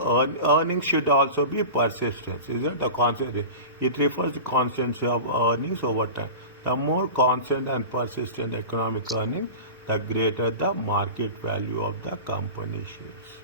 earnings should also be persistence. Is it the concept? It refers to constancy of earnings over time. The more constant and persistent economic earnings, the greater the market value of the company shares.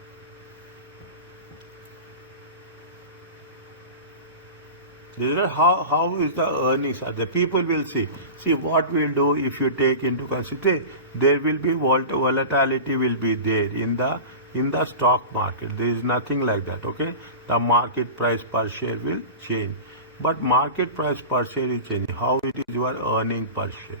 Is that how is the earnings are? The people will see. See what we'll do if you take into consideration. There will be volatility will be there in the stock market. There is nothing like that. Okay, the market price per share will change, but market price per share is changing. How it is your earning per share?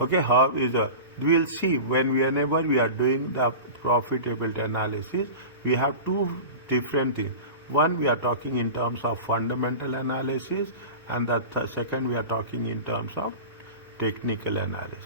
Okay, how is the we will see whenever we are doing the profitability analysis, we have two different things. One, we are talking in terms of fundamental analysis, and the second, we are talking in terms of technical analysis.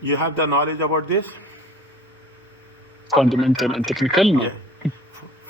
You have the knowledge about this? Fundamental and technical? No. Yeah.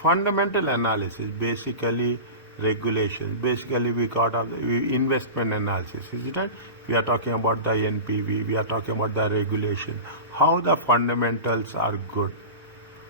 Fundamental analysis, basically regulations. Basically, we got investment analysis. Is it right? We are talking about the NPV. We are talking about the regulation. How the fundamentals are good.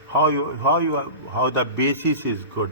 How the basis is good.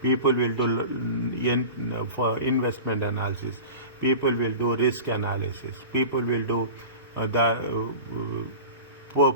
People will do for investment analysis. People will do risk analysis. People will do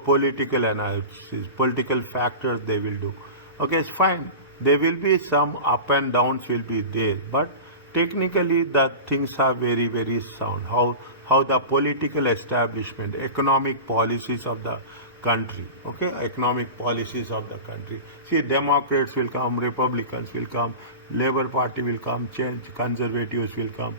political analysis, political factors they will do. Okay, it's fine. There will be some up and downs will be there, but technically the things are very, very sound. How the political establishment, economic policies of the country, okay, economic policies of the country. See, Democrats will come, Republicans will come, Labour Party will come, change, Conservatives will come.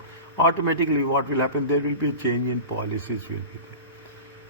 Automatically, what will happen? There will be a change in policies will be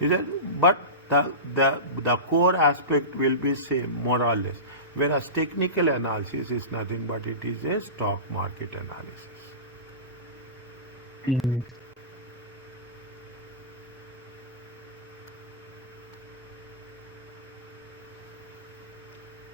there. Is it? But the core aspect will be same, more or less. Whereas technical analysis is nothing but it is a stock market analysis. Mm.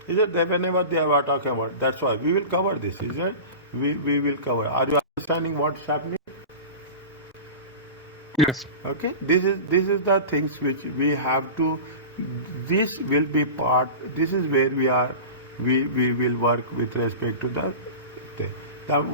Is it whenever they are talking about? That's why we will cover this. Is it? We will cover. Are you understanding what's happening? Yes. Okay. This is the things which we have to. This will be part. This is where we are. We will work with respect to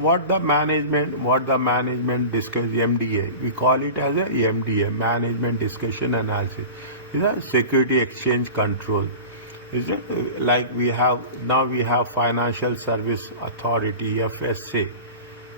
what the management discuss MDA. We call it as a MDA, management discussion analysis. Is a security exchange control. Is it like we have Financial Service Authority, FSA.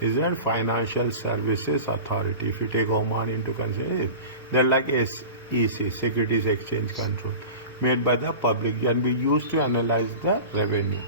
Is that Financial Services Authority? If you take Oman into consideration, they're like SEC, Securities Exchange Control, made by the public, and we used to analyze the revenue.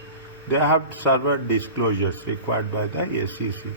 They have several disclosures required by the SEC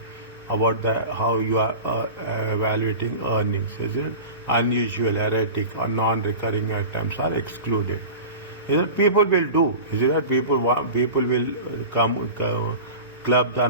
about how you are evaluating earnings. Is it unusual, erratic, or non-recurring items are excluded? Is it people will do? Is it that people will come club the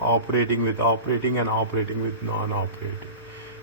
operating with operating and operating with non-operating?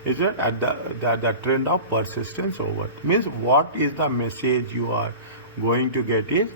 Is it at the trend of persistence over? Means what is the message you are going to get is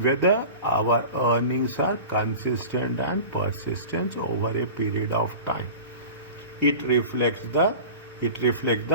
whether our earnings are consistent and persistent over a period of time. It reflects the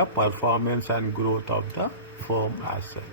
performance and growth of the firm as such.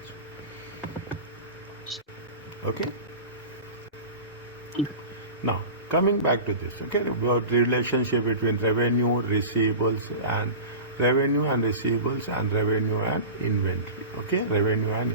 Okay. Now coming back to this, okay, about relationship between revenue, receivables, and revenue and receivables, and revenue and inventory. Okay, revenue and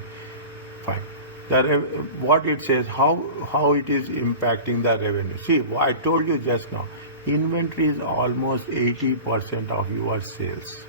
fine. What it says, how it is impacting the revenue. See, I told you just now, inventory is almost 80% of your sales.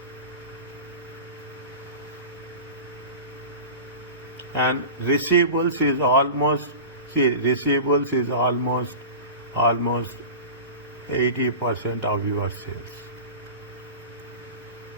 And receivables is almost 80% of your sales.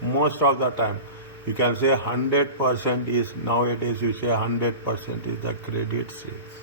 Most of the time, you can say 100% is, nowadays you say 100% is the credit sales.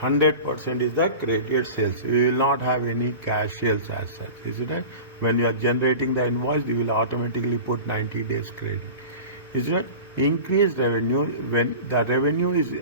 100% is the credit sales. You will not have any cash sales as such. Isn't it? When you are generating the invoice, you will automatically put 90 days credit. Isn't it? Increased revenue, when the revenues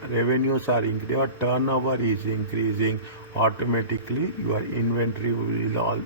are increasing, your turnover is increasing, automatically your inventory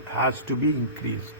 has to be increased.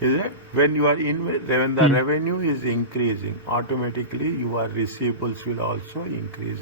Is it? When the revenue is increasing, automatically your receivables will also increase.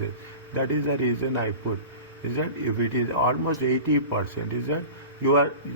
That is the reason I put. Is that if it is almost 80%, is that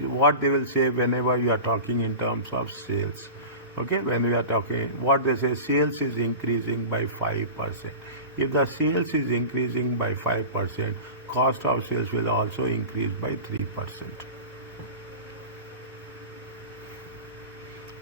what they will say whenever you are talking in terms of sales. Okay, when we are talking, what they say, sales is increasing by 5%. If the sales is increasing by 5%, cost of sales will also increase by 3%.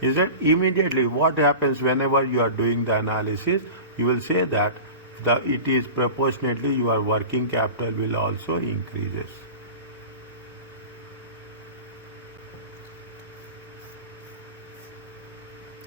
Is that immediately what happens whenever you are doing the analysis, you will say that it is proportionately your working capital will also increases.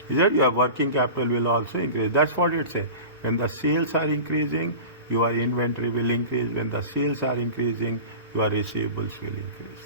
Is that your working capital will also increase? That's what it says. When the sales are increasing, your inventory will increase. When the sales are increasing, your receivables will increase.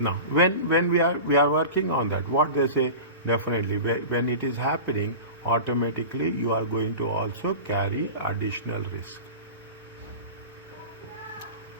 Now, when we are working on that, what they say, definitely when it is happening, automatically you are going to also carry additional risk.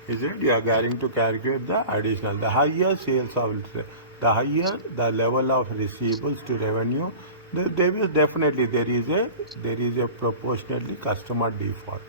Is it? You are going to calculate the additional. The higher sales of, the higher the level of receivables to revenue, there will definitely there is a proportionately customer default.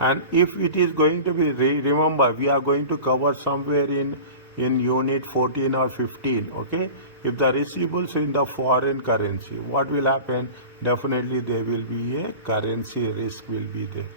And if it is going to be, remember, we are going to cover somewhere in unit 14 or 15, okay? If the receivables in the foreign currency, what will happen? Definitely there will be a currency risk will be there.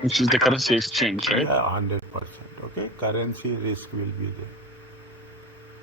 Which is the currency exchange, right? Yeah, 100%, okay? Currency risk will be there.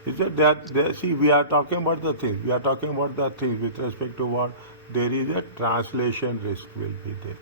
Is it that, see, we are talking about the things. We are talking about the things with respect to what? There is a translation risk will be there.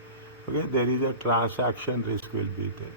Okay, there is a transaction risk will be there.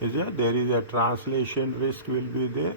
Is there? There is a translation risk will be there.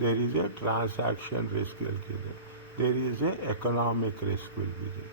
There is a transaction risk will be there. There is a economic risk will be there.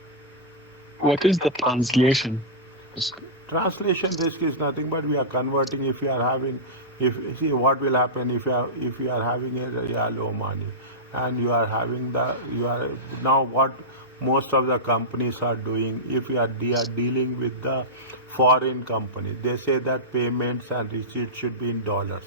What is the translation risk? Translation risk is nothing but we are converting. If you are having, if see what will happen if you are having a real Omani and you are having now what most of the companies are doing, if they are dealing with the foreign company, they say that payments and receipts should be in dollars.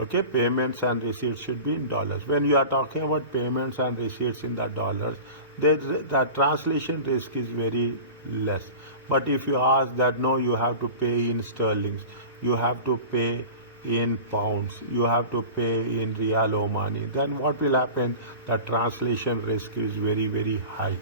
Okay, payments and receipts should be in dollars. When you are talking about payments and receipts in the dollars, the translation risk is very less. But if you ask that, no, you have to pay in sterling, you have to pay in pounds, you have to pay in Real Omani, then what will happen? The translation risk is very, very high.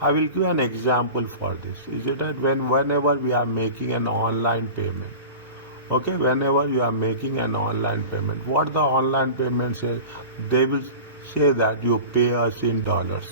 I will give an example for this. Is it that whenever we are making an online payment, okay, whenever you are making an online payment, what the online payment says, they will say that you pay us in dollars.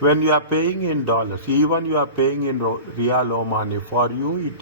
When you are paying in dollars, even you are paying in Real Omani, for you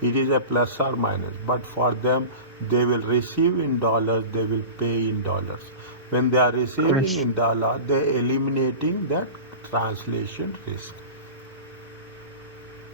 it is a plus or minus, but for them they will receive in dollars, they will pay in dollars. When they are receiving in dollar, they are eliminating that translation risk.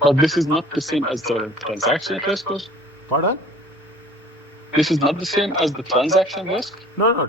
But this is not the same as the transaction risk. Pardon? This is not the same as the transaction risk? No.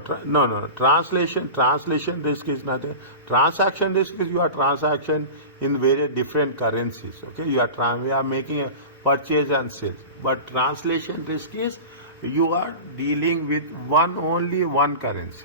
Translation risk is nothing. Transaction risk is your transaction in various different currencies. Okay, we are making a purchase and sales. But translation risk is you are dealing with only one currency.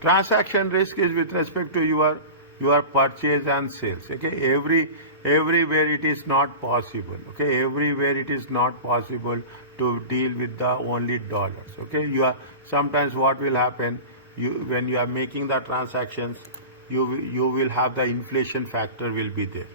Transaction risk is with respect to your purchase and sales. Okay, everywhere it is not possible. Okay, everywhere it is not possible to deal with the only dollars. Okay, sometimes what will happen, when you are making the transactions, you will have the inflation factor will be there.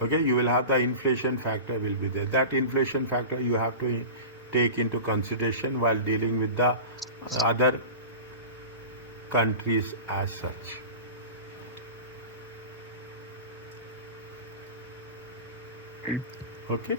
Okay, you will have the inflation factor will be there. That inflation factor you have to take into consideration while dealing with the other countries as such. Okay,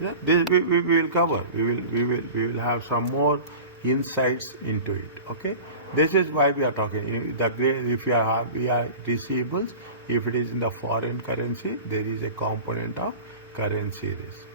yeah, this we will cover. We will have some more insights into it. Okay, this is why we are talking. If we are receivables, if it is in the foreign currency, there is a component of currency risk.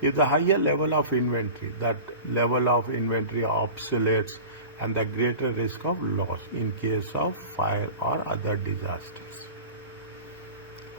If the higher level of inventory, that level of inventory obsoletes, and the greater risk of loss in case of fire or other disasters.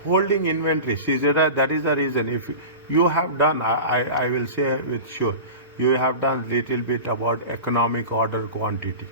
Holding inventory, that is the reason. If you have done, I will say with sure, you have done little bit about economic order quantity.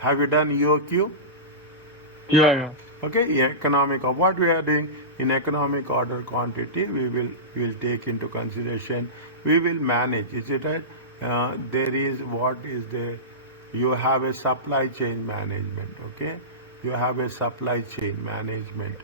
Have you done EOQ? Yeah. Okay, economic of what we are doing in economic order quantity, we will take into consideration. We will manage. Is it right? There is what is the you have a supply chain management. Okay, you have a supply chain management.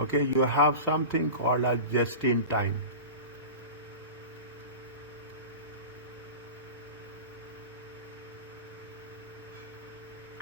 Okay, you have something called as just in time.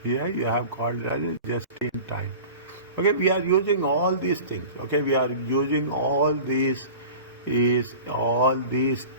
Here you have called it as just in time. Okay, we are using all these things. Okay, we are using all these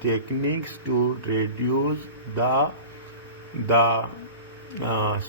techniques to reduce the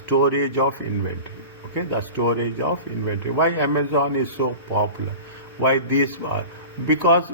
storage of inventory. Okay, the storage of inventory. Why Amazon is so popular? Why these are? Because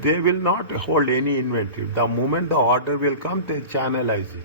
they will not hold any inventory. The moment the order will come, they channelize it.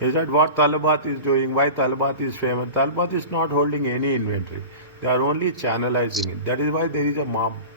Is that what Talabat is doing? Why Talabat is famous? Talabat is not holding any inventory. They are only channelizing it. That is why there is a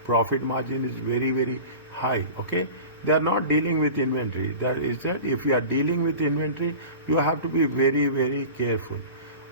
profit margin is very, very high. Okay, they are not dealing with inventory. That is that if you are dealing with inventory, you have to be very, very careful.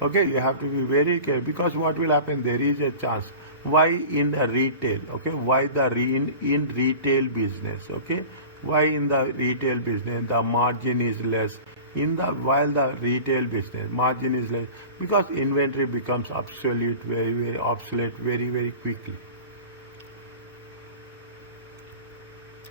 Okay, you have to be very careful because what will happen? There is a chance. Why in the retail? Okay, why in retail business? Okay, why in the retail business the margin is less? While the retail business margin is less because inventory becomes obsolete, very, very obsolete, very, very quickly.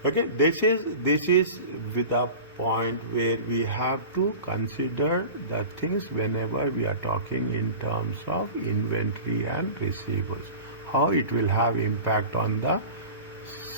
Okay, this is with a point where we have to consider the things whenever we are talking in terms of inventory and receivables, how it will have impact on the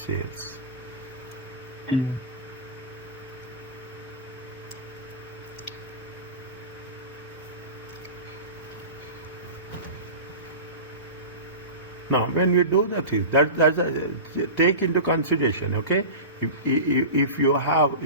sales. Mm. Now, when we do the things, take into consideration. Okay, if you have,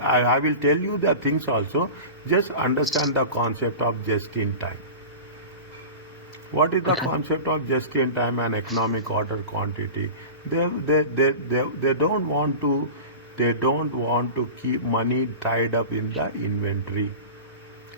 I will tell you the things also. Just understand the concept of just in time. What is the Okay. concept of just in time and economic order quantity? They don't want to keep money tied up in the inventory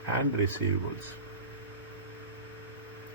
and receivables.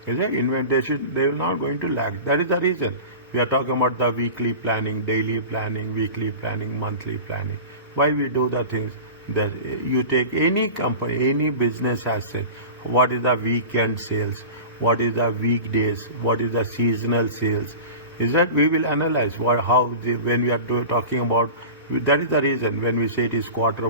Is it? Inventory, they will not going to lag. That is the reason. We are talking about the weekly planning, daily planning, weekly planning, monthly planning. Why we do the things that you take any company, any business has said, what is the weekend sales, what is the weekdays, what is the seasonal sales. Is that we will analyze when we are talking about, that is the reason when we say it is quarter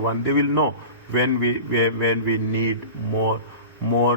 one, they will know when we need more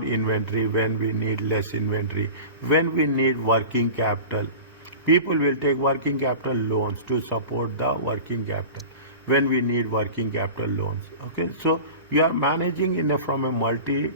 inventory, when we need less inventory, when we need working capital. People will take working capital loans to support the working capital when we need working capital loans. Okay, so you are managing from a multi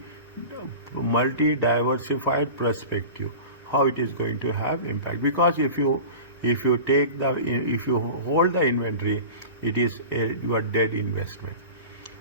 diversified perspective how it is going to have impact, because if you hold the inventory, it is your dead investment.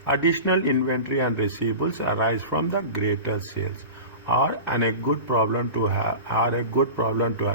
Additional inventory and receivables arise from the greater sales are a good problem to have.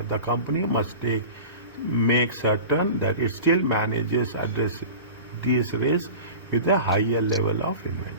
The company must make certain that it still manages address these risks with a higher level of inventory.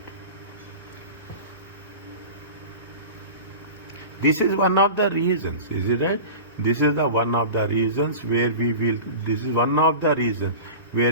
This is one of the reasons, is it right? This is one of the reasons where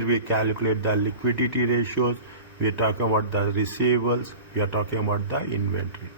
we calculate the liquidity ratios. We are talking about the receivables. We are talking about the inventory.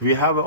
We have a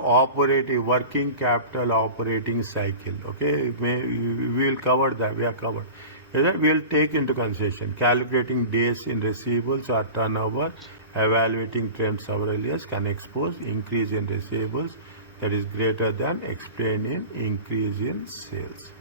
working capital operating cycle. Okay, we will cover that. We are covered. We will take into consideration calculating days in receivables or turnover, evaluating trends several years can expose increase in receivables that is greater than explained in increase in sales.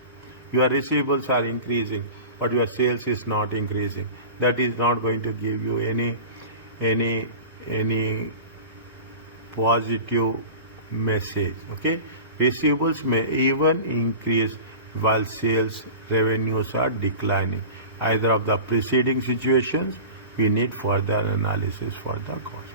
Your receivables are increasing, but your sales is not increasing. That is not going to give you any positive message. Okay, receivables may even increase while sales revenues are declining. Either of the preceding situations, we need further analysis for the cost.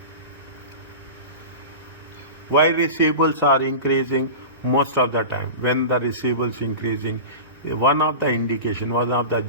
Why receivables are increasing? Most of the time when the receivables increasing, one of the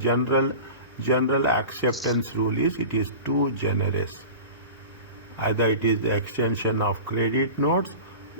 general acceptance rule is it is too generous. Either it is the extension of credit notes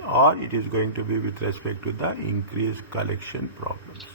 or it is going to be with respect to the increased collection problems.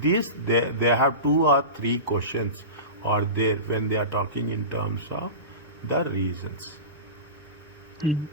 They have 2 or 3 questions are there when they are talking in terms of the reasons. Mm.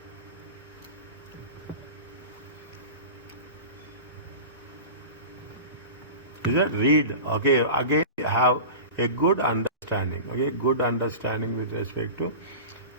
Is that read? Okay, again have a good understanding. Okay, good understanding with respect to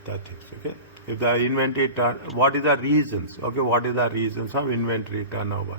the things. Okay, if the inventory turn, what is the reasons? Okay, what is the reasons of inventory turnover?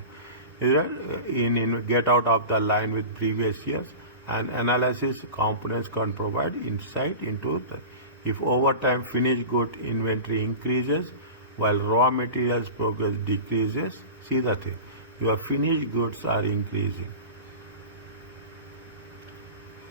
Is that in get out of the line with previous years, and analysis components can provide insight into the if over time finished good inventory increases while raw materials progress decreases. See the thing, your finished goods are increasing.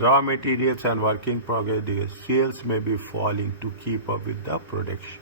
Raw materials and working progress sales may be falling to keep up with the production,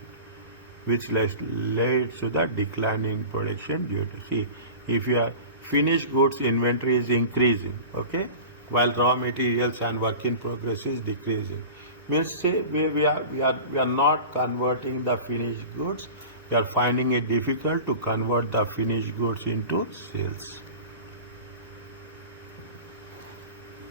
which leads to the decline in production due to, see, if your finished goods inventory is increasing, okay, while raw materials and work in progress is decreasing, means say we are not converting the finished goods, we are finding it difficult to convert the finished goods into sales.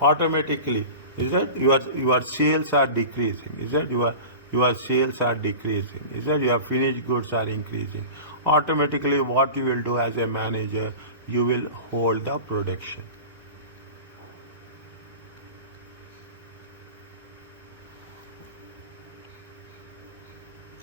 Automatically, is that your sales are decreasing, is that your sales are decreasing, is that your finished goods are increasing. Automatically what you will do as a manager, you will hold the production.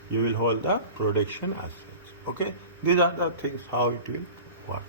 You will hold the production as such. Okay, these are the things how it will work.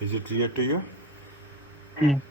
Is it clear to you? Mm.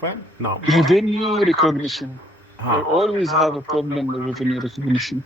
Fine. Now, Revenue recognition. I always have a problem with revenue recognition.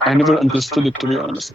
I never understood it, to be honest.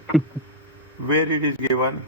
where it is given?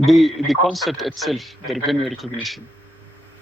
The concept itself, the revenue recognition.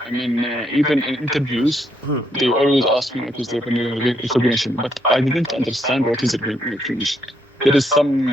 I mean, even in interviews, they always ask me what is the revenue recognition, but I didn't understand what is revenue recognition. There is some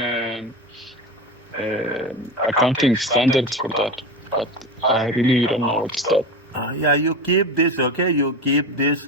accounting standards for that, but I really don't know what's that. Yeah, you keep this, okay? You keep this, is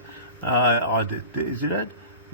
it right?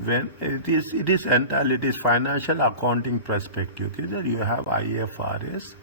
When it is entirely, it is financial accounting perspective. Okay, that you have IFRS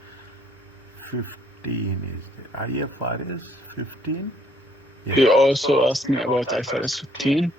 15 is there. IFRS 15? They also asked me about IFRS 15,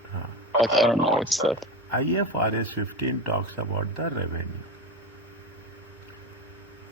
but I don't know what's that. IFRS 15 talks about the revenue.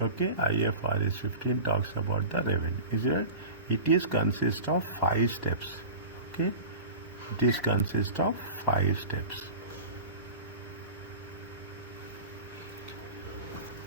Okay, IFRS 15 talks about the revenue. Is it right? It is consist of 5 steps. Okay, it is consist of 5 steps.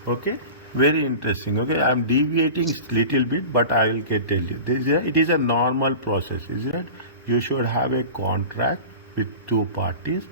Okay, very interesting. Okay, I am deviating little bit, but I will tell you. It is a normal process, is it? You should have a contract with 2 parties.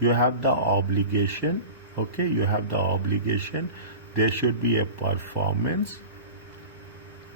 You have the obligation. Okay, you have the obligation. There should be a performance.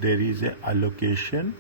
There is a allocation,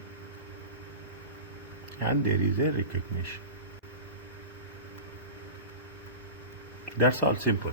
and there is a recognition. That's all simple.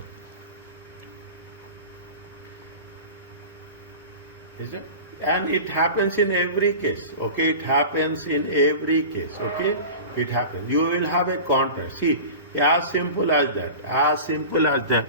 Is it? And it happens in every case. Okay, it happens in every case. Okay, it happens. You will have a contract. See, as simple as that. As simple as that.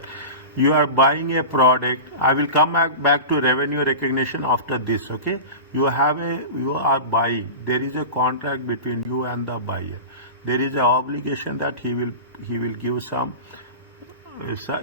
You are buying a product. I will come back to revenue recognition after this. Okay, you are buying. There is a contract between you and the buyer. There is an obligation that he will give some.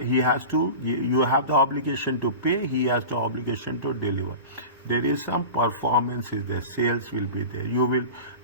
He has to, you have the obligation to pay, he has the obligation to deliver. There is some performance is there, sales will be there. You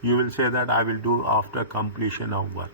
will say that I will do after completion of work.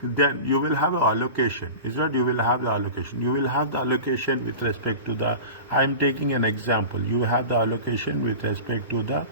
Then you will have an allocation. Is that you will have the allocation. You will have the allocation with respect to the, I am taking an example. You have the allocation with respect to the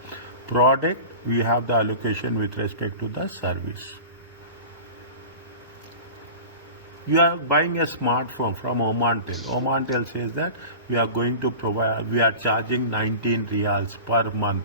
product. We have the allocation with respect to the service. You are buying a smartphone from Omantel. Omantel says that we are going to provide, we are charging 19 riyals per month.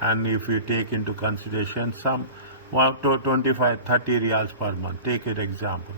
And if you take into consideration some 25, 30 riyals per month, take an example.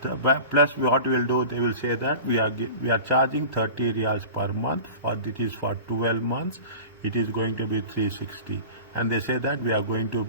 Plus what we will do, they will say that we are charging 30 riyals per month, for it is for 12 months. it is going to be 360, and they say that we are going to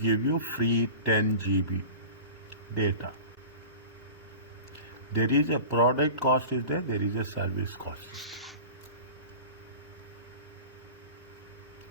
give you free 10 GB data. There is a product cost is there is a service cost.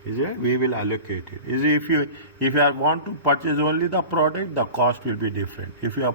Is it? We will allocate it. Is it if you want to purchase only the product, the cost will be different. If you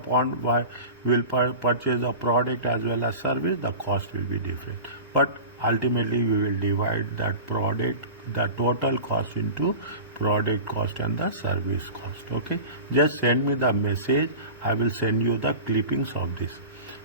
will purchase the product as well as service, the cost will be different. But ultimately, we will divide that product, the total cost into product cost and the service cost. Okay. Just send me the message. I will send you the clippings of this,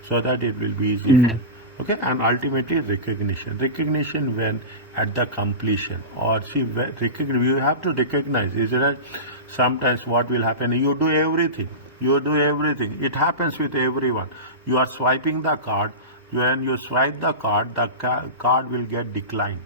so that it will be easy for you. Okay, and ultimately recognition when at the completion, or see, you have to recognize, is it right? Sometimes what will happen, you do everything, it happens with everyone. You are swiping the card, when you swipe the card, the card will get declined.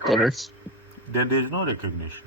Correct. Then there is no recognition.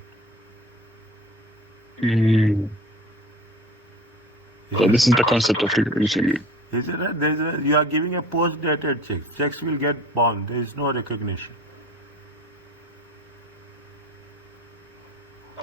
So this is the concept of recognition. Is it right? You are giving a post-dated check. Checks will get bounced. There is no recognition.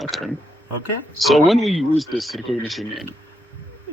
Okay. Okay. So when we use this recognition,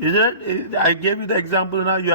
is it? I gave you the example now. You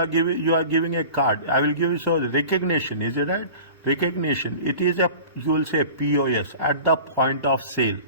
are giving a card. I will give you so the recognition. Is it right? Recognition. It is you will say POS, at the point of sale.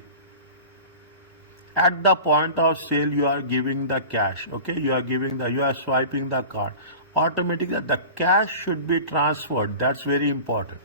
At the point of sale, you are giving the cash. Okay, you are swiping the card. Automatically, the cash should be transferred. That's very important.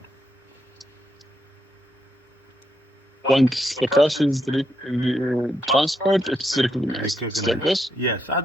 once the cash is transferred, it's recognized. It's like this? Yes. I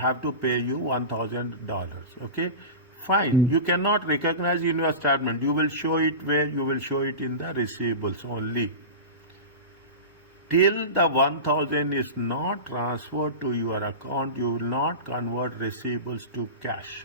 have to pay you $1,000. Okay, fine. You cannot recognize in your statement. You will show it where? You will show it in the receivables only. Till the 1,000 is not transferred to your account, you will not convert receivables to cash.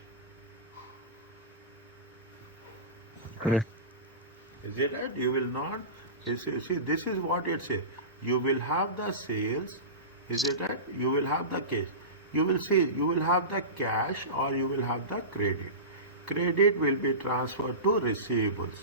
Correct. Is it right? You will not. See, this is what it says. You will have the sales. Is it right? You will have the cash. You will see. You will have the cash or you will have the credit. Credit will be transferred to receivables.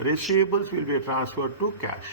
Receivables will be transferred to cash.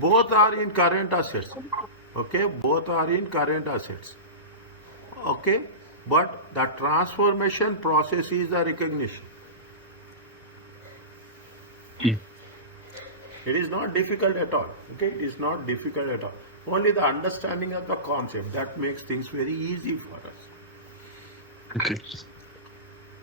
Both are in current assets. Okay, both are in current assets. Okay, but the transformation process is the recognition. It is not difficult at all. Okay, it is not difficult at all. Only the understanding of the concept that makes things very easy for us. Okay.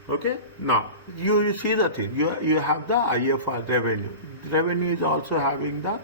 Okay, now you see the thing. You have the IFR revenue. Revenue is also having the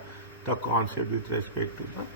concept with respect to that.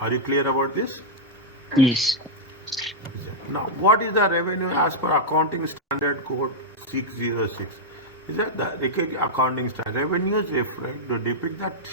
Are you clear about this? Yes. Now, what is the revenue as per accounting standard code 606? Is that the accounting standard? Revenues reflect to depict that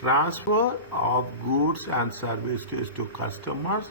transfer of goods and services to customers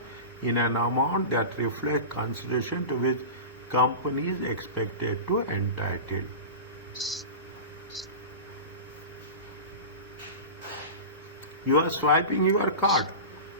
in an amount that reflects consideration to which company is expected to entitled. You are swiping your card.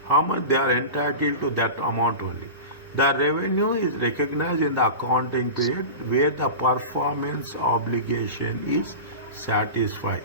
How much they are entitled to that amount only. The revenue is recognized in the accounting period where the performance obligation is satisfied.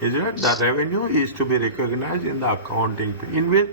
Is it? The revenue is to be recognized in the accounting period. In which,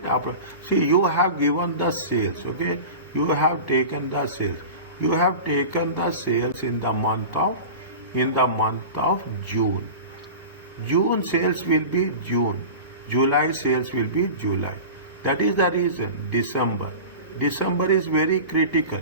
see, you have given the sales, okay? You have taken the sales. You have taken the sales in the month of June. June sales will be June. July sales will be July. That is the reason. December is very critical.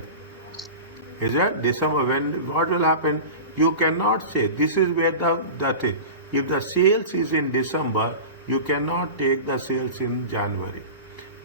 Is that December? What will happen? You cannot say this is where the thing. If the sales is in December, you cannot take the sales in January.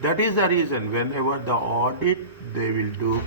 That is the reason. Whenever the audit they will do,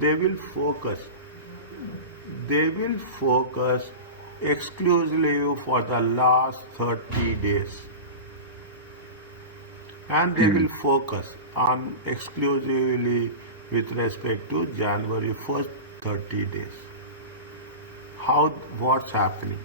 they will focus exclusively for the last 30 days. And they will focus on exclusively with respect to January 1st 30 days. What's happening?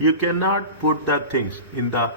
You cannot put the things in the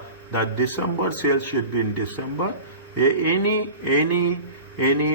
December sales should be in December. Any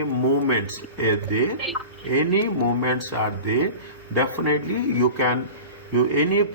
movements are there. Any movements are there. Definitely you can. Any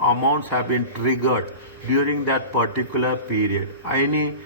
amounts have been triggered during that particular period. Any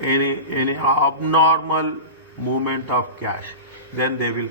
abnormal movement of cash, then they will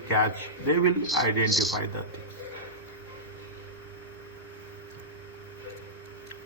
identify the things.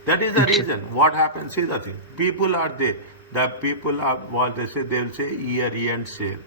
That is the reason. What happens? See the thing. People are there. The people are what they say. They will say year-end sale.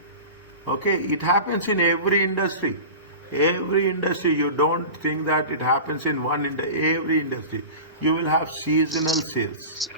Okay, it happens in every industry. Every industry. You don't think that it happens in one industry. Every industry. You will have seasonal sales.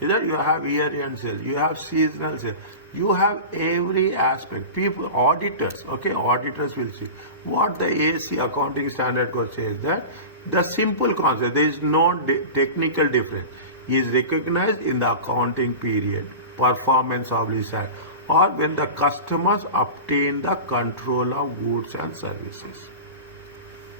Either you have year-end sales, you have seasonal sales, you have every aspect. People, auditors, okay, auditors will see. What the AC accounting standard code says that the simple concept, there is no technical difference, is recognized in the accounting period, performance obligation, or when the customers obtain the control of goods and services.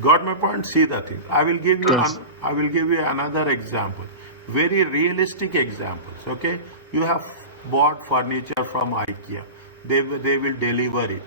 Got my point? See the thing. I will give you another example. Very realistic examples. Okay, you have bought furniture from IKEA. They will deliver it.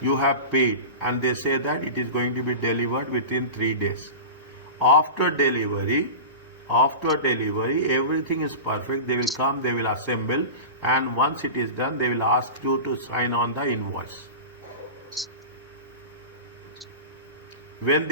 You have paid, and they say that it is going to be delivered within 3 days. After delivery, everything is perfect. They will come, they will assemble, and once it is done, they will ask you to sign on the invoice. When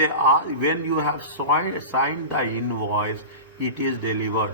you have signed the invoice, it is delivered.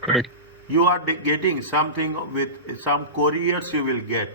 Correct. You are getting something with some couriers you will get.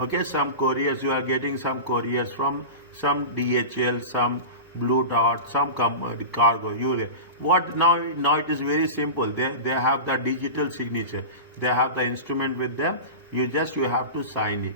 Okay, some couriers you are getting some couriers from some DHL, some Blue Dart, some cargo. What now it is very simple. They have the digital signature. They have the instrument with them. You have to sign it.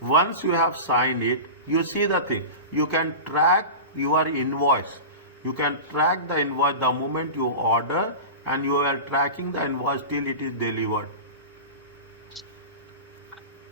Once you have signed it, you see the thing. You can track your invoice. You can track the invoice the moment you order, and you are tracking the invoice till it is delivered.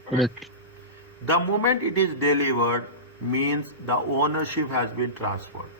Correct. The moment it is delivered means the ownership has been transferred.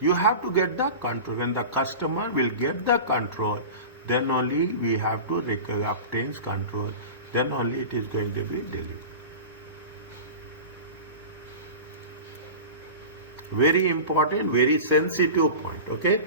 You have to get the control. When the customer will get the control, then only we have to obtain control. Then only it is going to be delivered. Very important, very sensitive point. Okay,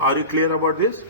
are you clear about this?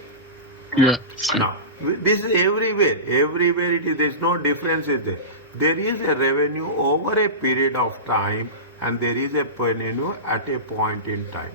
Yeah. Now, this is everywhere. Everywhere it is. There is no difference. There is a revenue over a period of time, and there is a revenue at a point in time.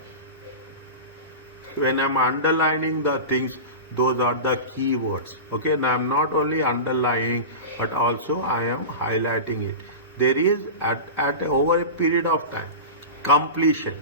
When I am underlining the things, those are the key words. Okay, now I am not only underlining, but also I am highlighting it. There is at over a period of time. Completion.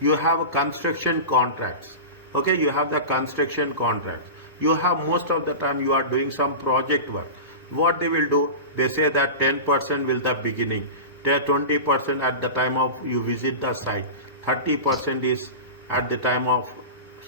You have construction contracts. Okay, you have the construction contracts. You have most of the time you are doing some project work. What they will do, they say that 10% will the beginning, 20% at the time of you visit the site, 30% is at the time of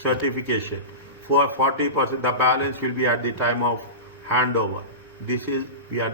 certification, for 40% the balance will be at the time of handover. This is, we are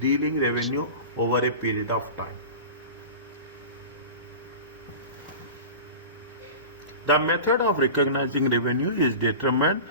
dealing revenue over a period of time. The method of recognizing revenue is determined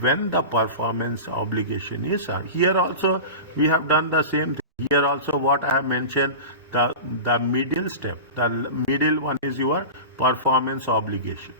when the performance obligation is. Here also we have done the same thing. Here also what I have mentioned, the middle step, the middle one is your performance obligation.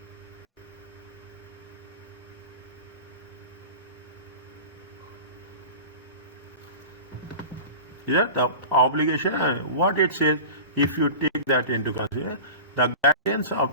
Yeah, the obligation, what it says, if you take that into consideration, the guidance of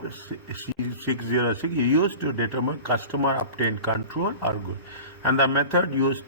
606 is used to determine customer obtained control or good. And the method used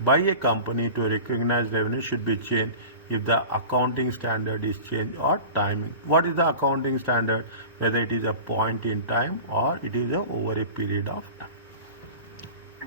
by a company to recognize revenue should be changed if the accounting standard is changed or timing. What is the accounting standard? Whether it is a point in time or it is over a period of time.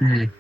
Mm.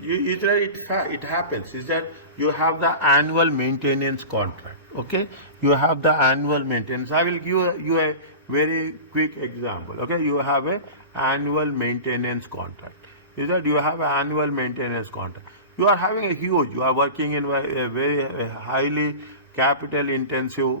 It happens is that you have the annual maintenance contract. Okay, you have the annual maintenance. I will give you a very quick example. Okay, you have a annual maintenance contract. Is that you have an annual maintenance contract. You are having a huge, you are working in a very highly capital intensive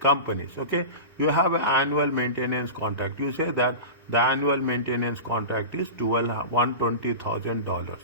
companies, okay? You have an annual maintenance contract. You say that the annual maintenance contract is $120,000.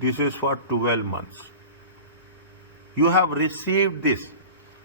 This is for 12 months. You have received this,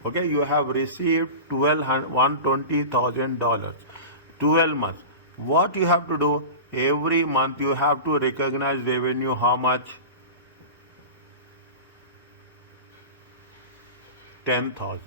okay? You have received $120,000, 12 months. What you have to do, every month you have to recognize revenue, how much? 10,000.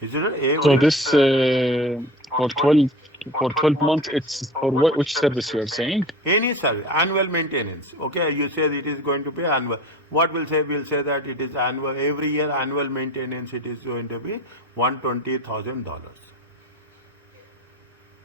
Is it every? So this for 12 months, it's for which service you are saying? Any service, annual maintenance. Okay, you say it is going to be annual. What will say? We'll say that it is annual. Every year, annual maintenance. It is going to be $120,000.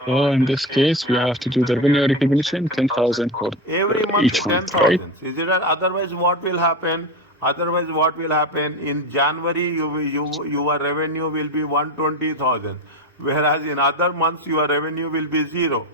So in this case, we have to do the revenue recognition 10,000 for Every month, each month, right? 10,000. Is it? Otherwise, what will happen? Otherwise, what will happen? In January, your revenue will be 120,000, whereas in other months your revenue will be zero.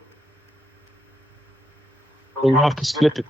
So you have to split it.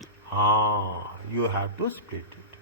You have to split it.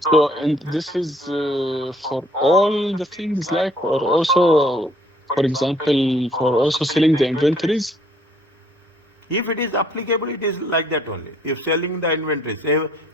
So, and this is for all the things, like, or also, for example, for also selling the inventories? If it is applicable, it is like that only. If selling the inventories,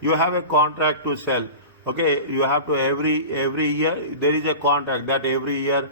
you have a contract to sell. Okay, you have to every year there is a contract that every year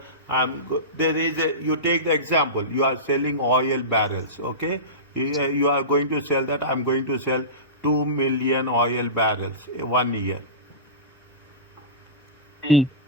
there is a. You take the example. You are selling oil barrels. Okay, you are going to sell that. I'm going to sell 2 million oil barrels 1 year.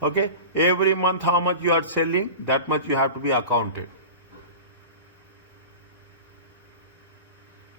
Okay, every month how much you are selling, that much you have to be accounted.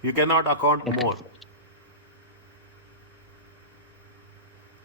You cannot account more.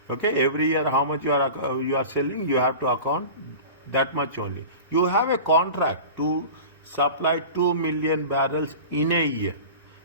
Okay, every year how much you are selling, you have to account that much only. You have a contract to supply 2 million barrels in a year.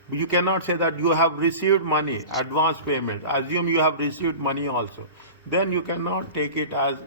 But you cannot say that you have received money, advance payment. Assume you have received money also. Then you cannot take it as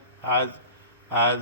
a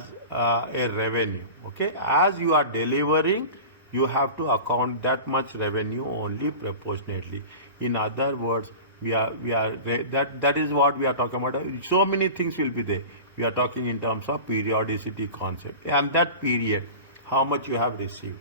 revenue. Okay, as you are delivering, you have to account that much revenue only proportionately. In other words, that is what we are talking about. So many things will be there. We are talking in terms of periodicity concept, and that period, how much you have received.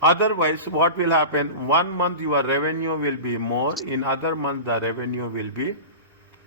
Otherwise, what will happen? 1 month your revenue will be more. In other month the revenue will be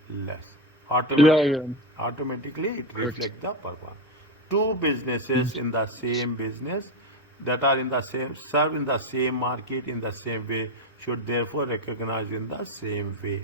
less. Automatically it reflects the performance. Two businesses in the same business that are in the same, serve in the same market in the same way, should therefore recognize in the same way.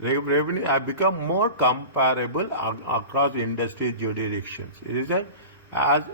Revenue have become more comparable across industry jurisdictions. It is that as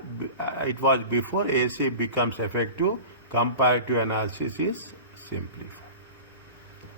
it was before, AC becomes effective, comparative analysis is simplified.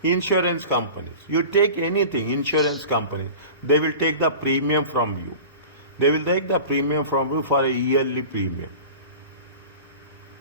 Insurance companies, you take anything, insurance companies, they will take the premium from you. They will take the premium from you for a yearly premium.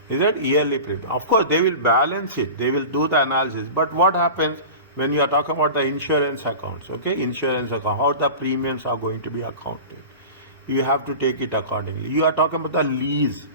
Is that yearly premium? Of course, they will balance it. They will do the analysis. But what happens when you are talking about the insurance accounts? Okay, insurance account, how the premiums are going to be accounted. You have to take it accordingly. You are talking about the lease.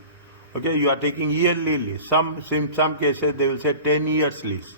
Okay, you are taking yearly lease. In some cases, they will say 10 years lease.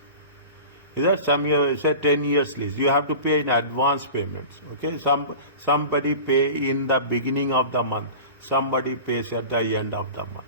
Is that some year say 10 years lease? You have to pay in advance payments. Okay, somebody pay in the beginning of the month. Somebody pays at the end of the month.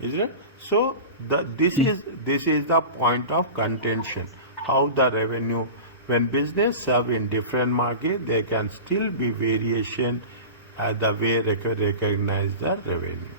Isn't it? So this is the point of contention. How the revenue, when business serve in different market, there can still be variation at the way recognize the revenue.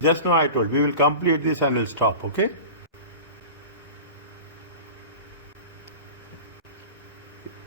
Just now I told, we will complete this and we'll stop, okay?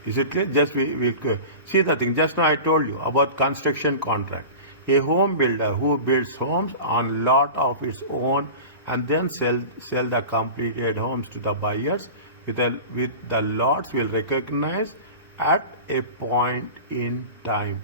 Is it clear? Just we'll see the thing. Just now I told you about construction contract. A home builder who builds homes on lot of its own and then sell the completed homes to the buyers with the lots will recognize at a point in time.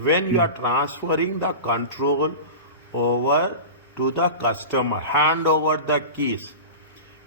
When you are transferring the control over to the customer, hand over the keys.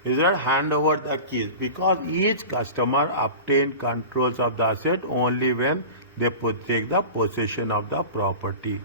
Is that hand over the keys? Because each customer obtain controls of the asset only when they take the possession of the property.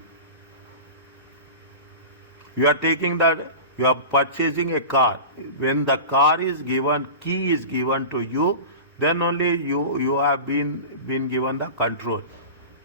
You are taking that, you are purchasing a car. When the car is given, key is given to you, then only you have been given the control.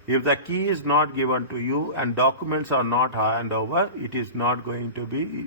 If the key is not given to you and documents are not handed over, it is not going to be,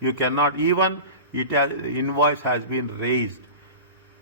you cannot, even invoice has been raised.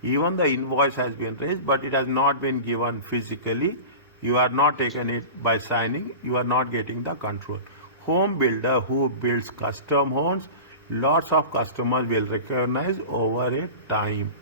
Even the invoice has been raised, but it has not been given physically. You are not taken it by signing, you are not getting the control. Home builder who builds custom homes, lots of customers will recognize over a time.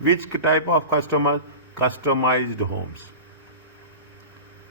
Which type of customers? Customized homes.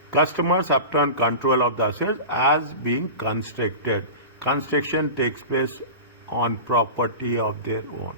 Customers obtain control of the assets as being constructed. Construction takes place on property of their own.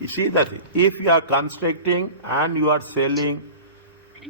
You see that if you are constructing and you are selling,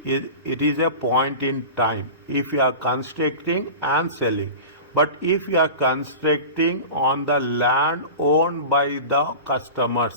it is a point in time. If you are constructing and selling. But if you are constructing on the land owned by the customers,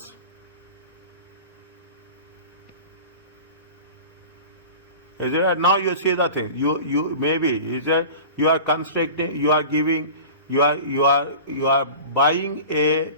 is it? Now you see the thing. You maybe is it? You are constructing. You are giving. You are buying a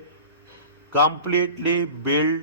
completely built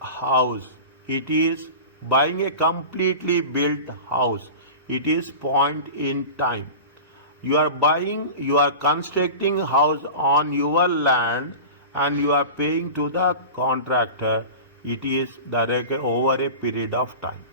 house. It is buying a completely built house. It is point in time. You are constructing house on your land and you are paying to the contractor. It is over a period of time.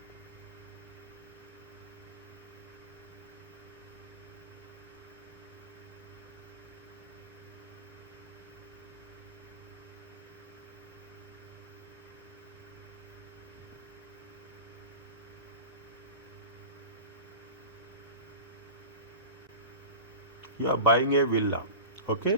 You are buying a villa, okay,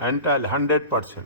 entirely 100%,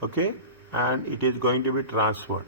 okay, and it is going to be transferred.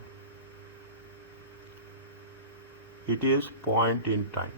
It is point in time.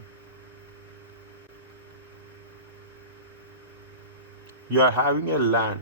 You are having a land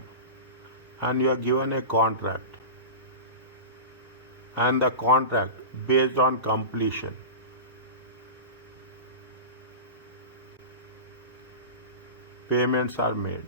and you are given a contract, and the contract based on completion. Payments are made.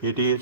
It is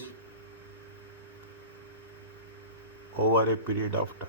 over a period of time.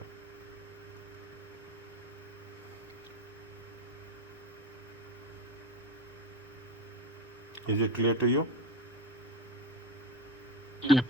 Is it clear to you? Yeah.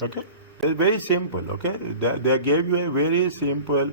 Okay. It's very simple. Okay. They gave you a very simple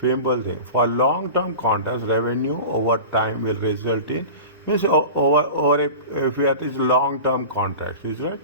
thing. For long-term contracts, revenue over time will result in, means if it is long-term contracts, is right?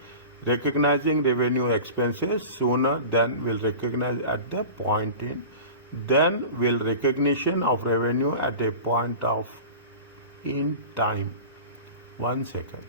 Recognizing revenue expenses sooner than will recognize at the point in, then will recognition of revenue at a point of in time. 1 second.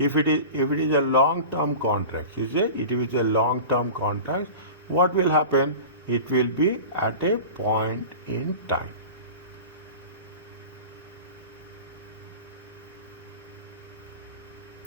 If it is a long-term contract, if it is a long-term contract, what will happen? It will be at a point in time.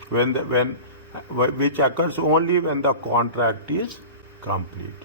Which occurs only when the contract is complete.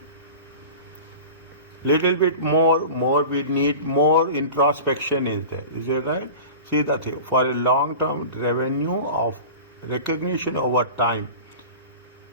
Little bit more we need more introspection is there. Is it right? See the thing. For a long-term revenue of recognition over time.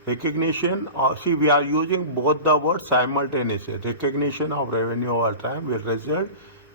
Recognition, see we are using both the words simultaneously. Recognition of revenue over time will result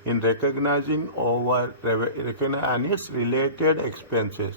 in recognizing and its related expenses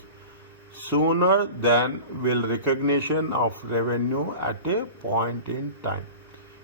sooner than will recognition of revenue at a point in time.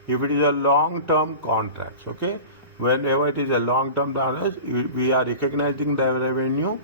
If it is a long-term contract, okay, whenever it is a long-term contract, we are recognizing the revenue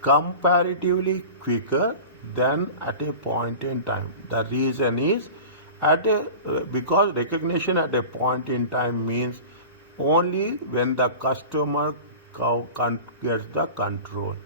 comparatively quicker than at a point in time. The reason is Because recognition at a point in time means only when the customer gets the control.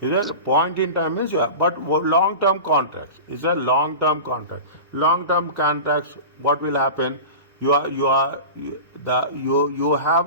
Is a point in time means but long-term contracts is a long-term contract. Long-term contracts, what will happen? You have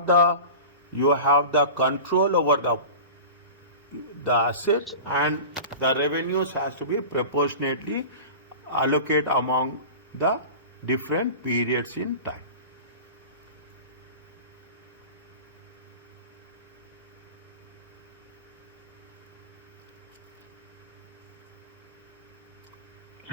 the control over the asset, and the revenues has to be proportionately allocate among the different periods in time.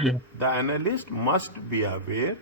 Yeah. The analyst must be aware,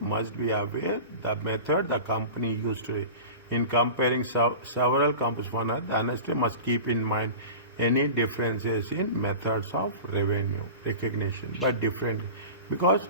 must be aware the method the company used to in comparing several companies. One, the analyst must keep in mind any differences in methods of revenue recognition, but different, because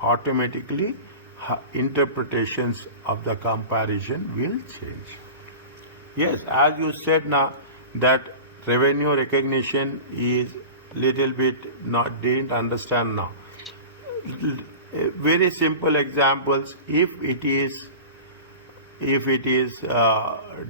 automatically interpretations of the comparison will change. Yes, as you said now that revenue recognition is little bit not didn't understand now. Very simple examples. If it is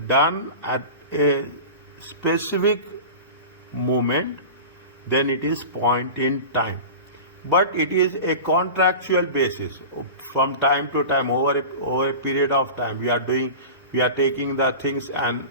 done at a specific moment, then it is point in time. But it is a contractual basis. From time to time, over a period of time, we are taking the things, and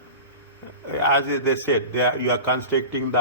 as they said, you are constructing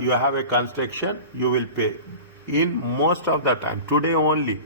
you have a construction, you will pay in most of the time. Today only,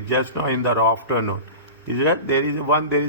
just now in the afternoon, is that there is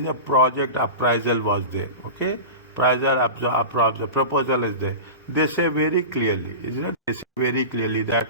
a project appraisal was there. Okay, appraisal proposal is there. They say very clearly, isn't it? They say very clearly that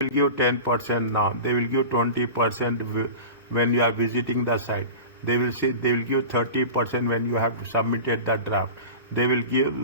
they will give 10% now. They will give 20% when you are visiting the site. They will give 30% when you have submitted the draft. They will give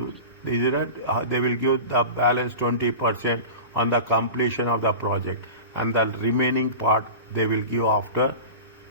the balance 20% on the completion of the project, and the remaining part they will give after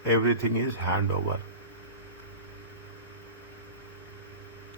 everything is handover.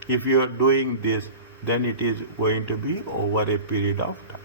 If you are doing this, then it is going to be over a period of time.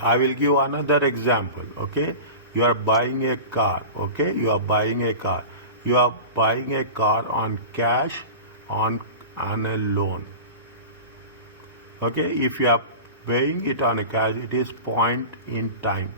I will give another example. Okay, you are buying a car. Okay, you are buying a car on cash, on a loan. Okay, if you are paying it on a cash, it is point in time,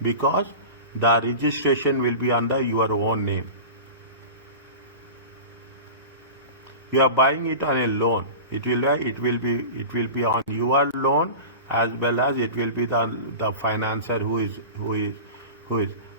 because the registration will be under your own name. You are buying it on a loan. It will be on your loan, as well as it will be the financier who is.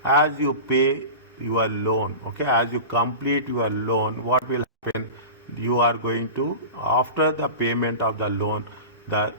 As you pay your loan, okay, as you complete your loan, what will happen? You are going to, after the payment of the loan, the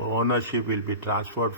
ownership will be transferred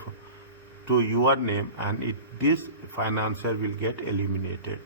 to your name, and this financier will get eliminated.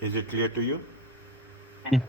Is it clear to you? Yeah.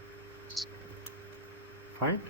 Fine.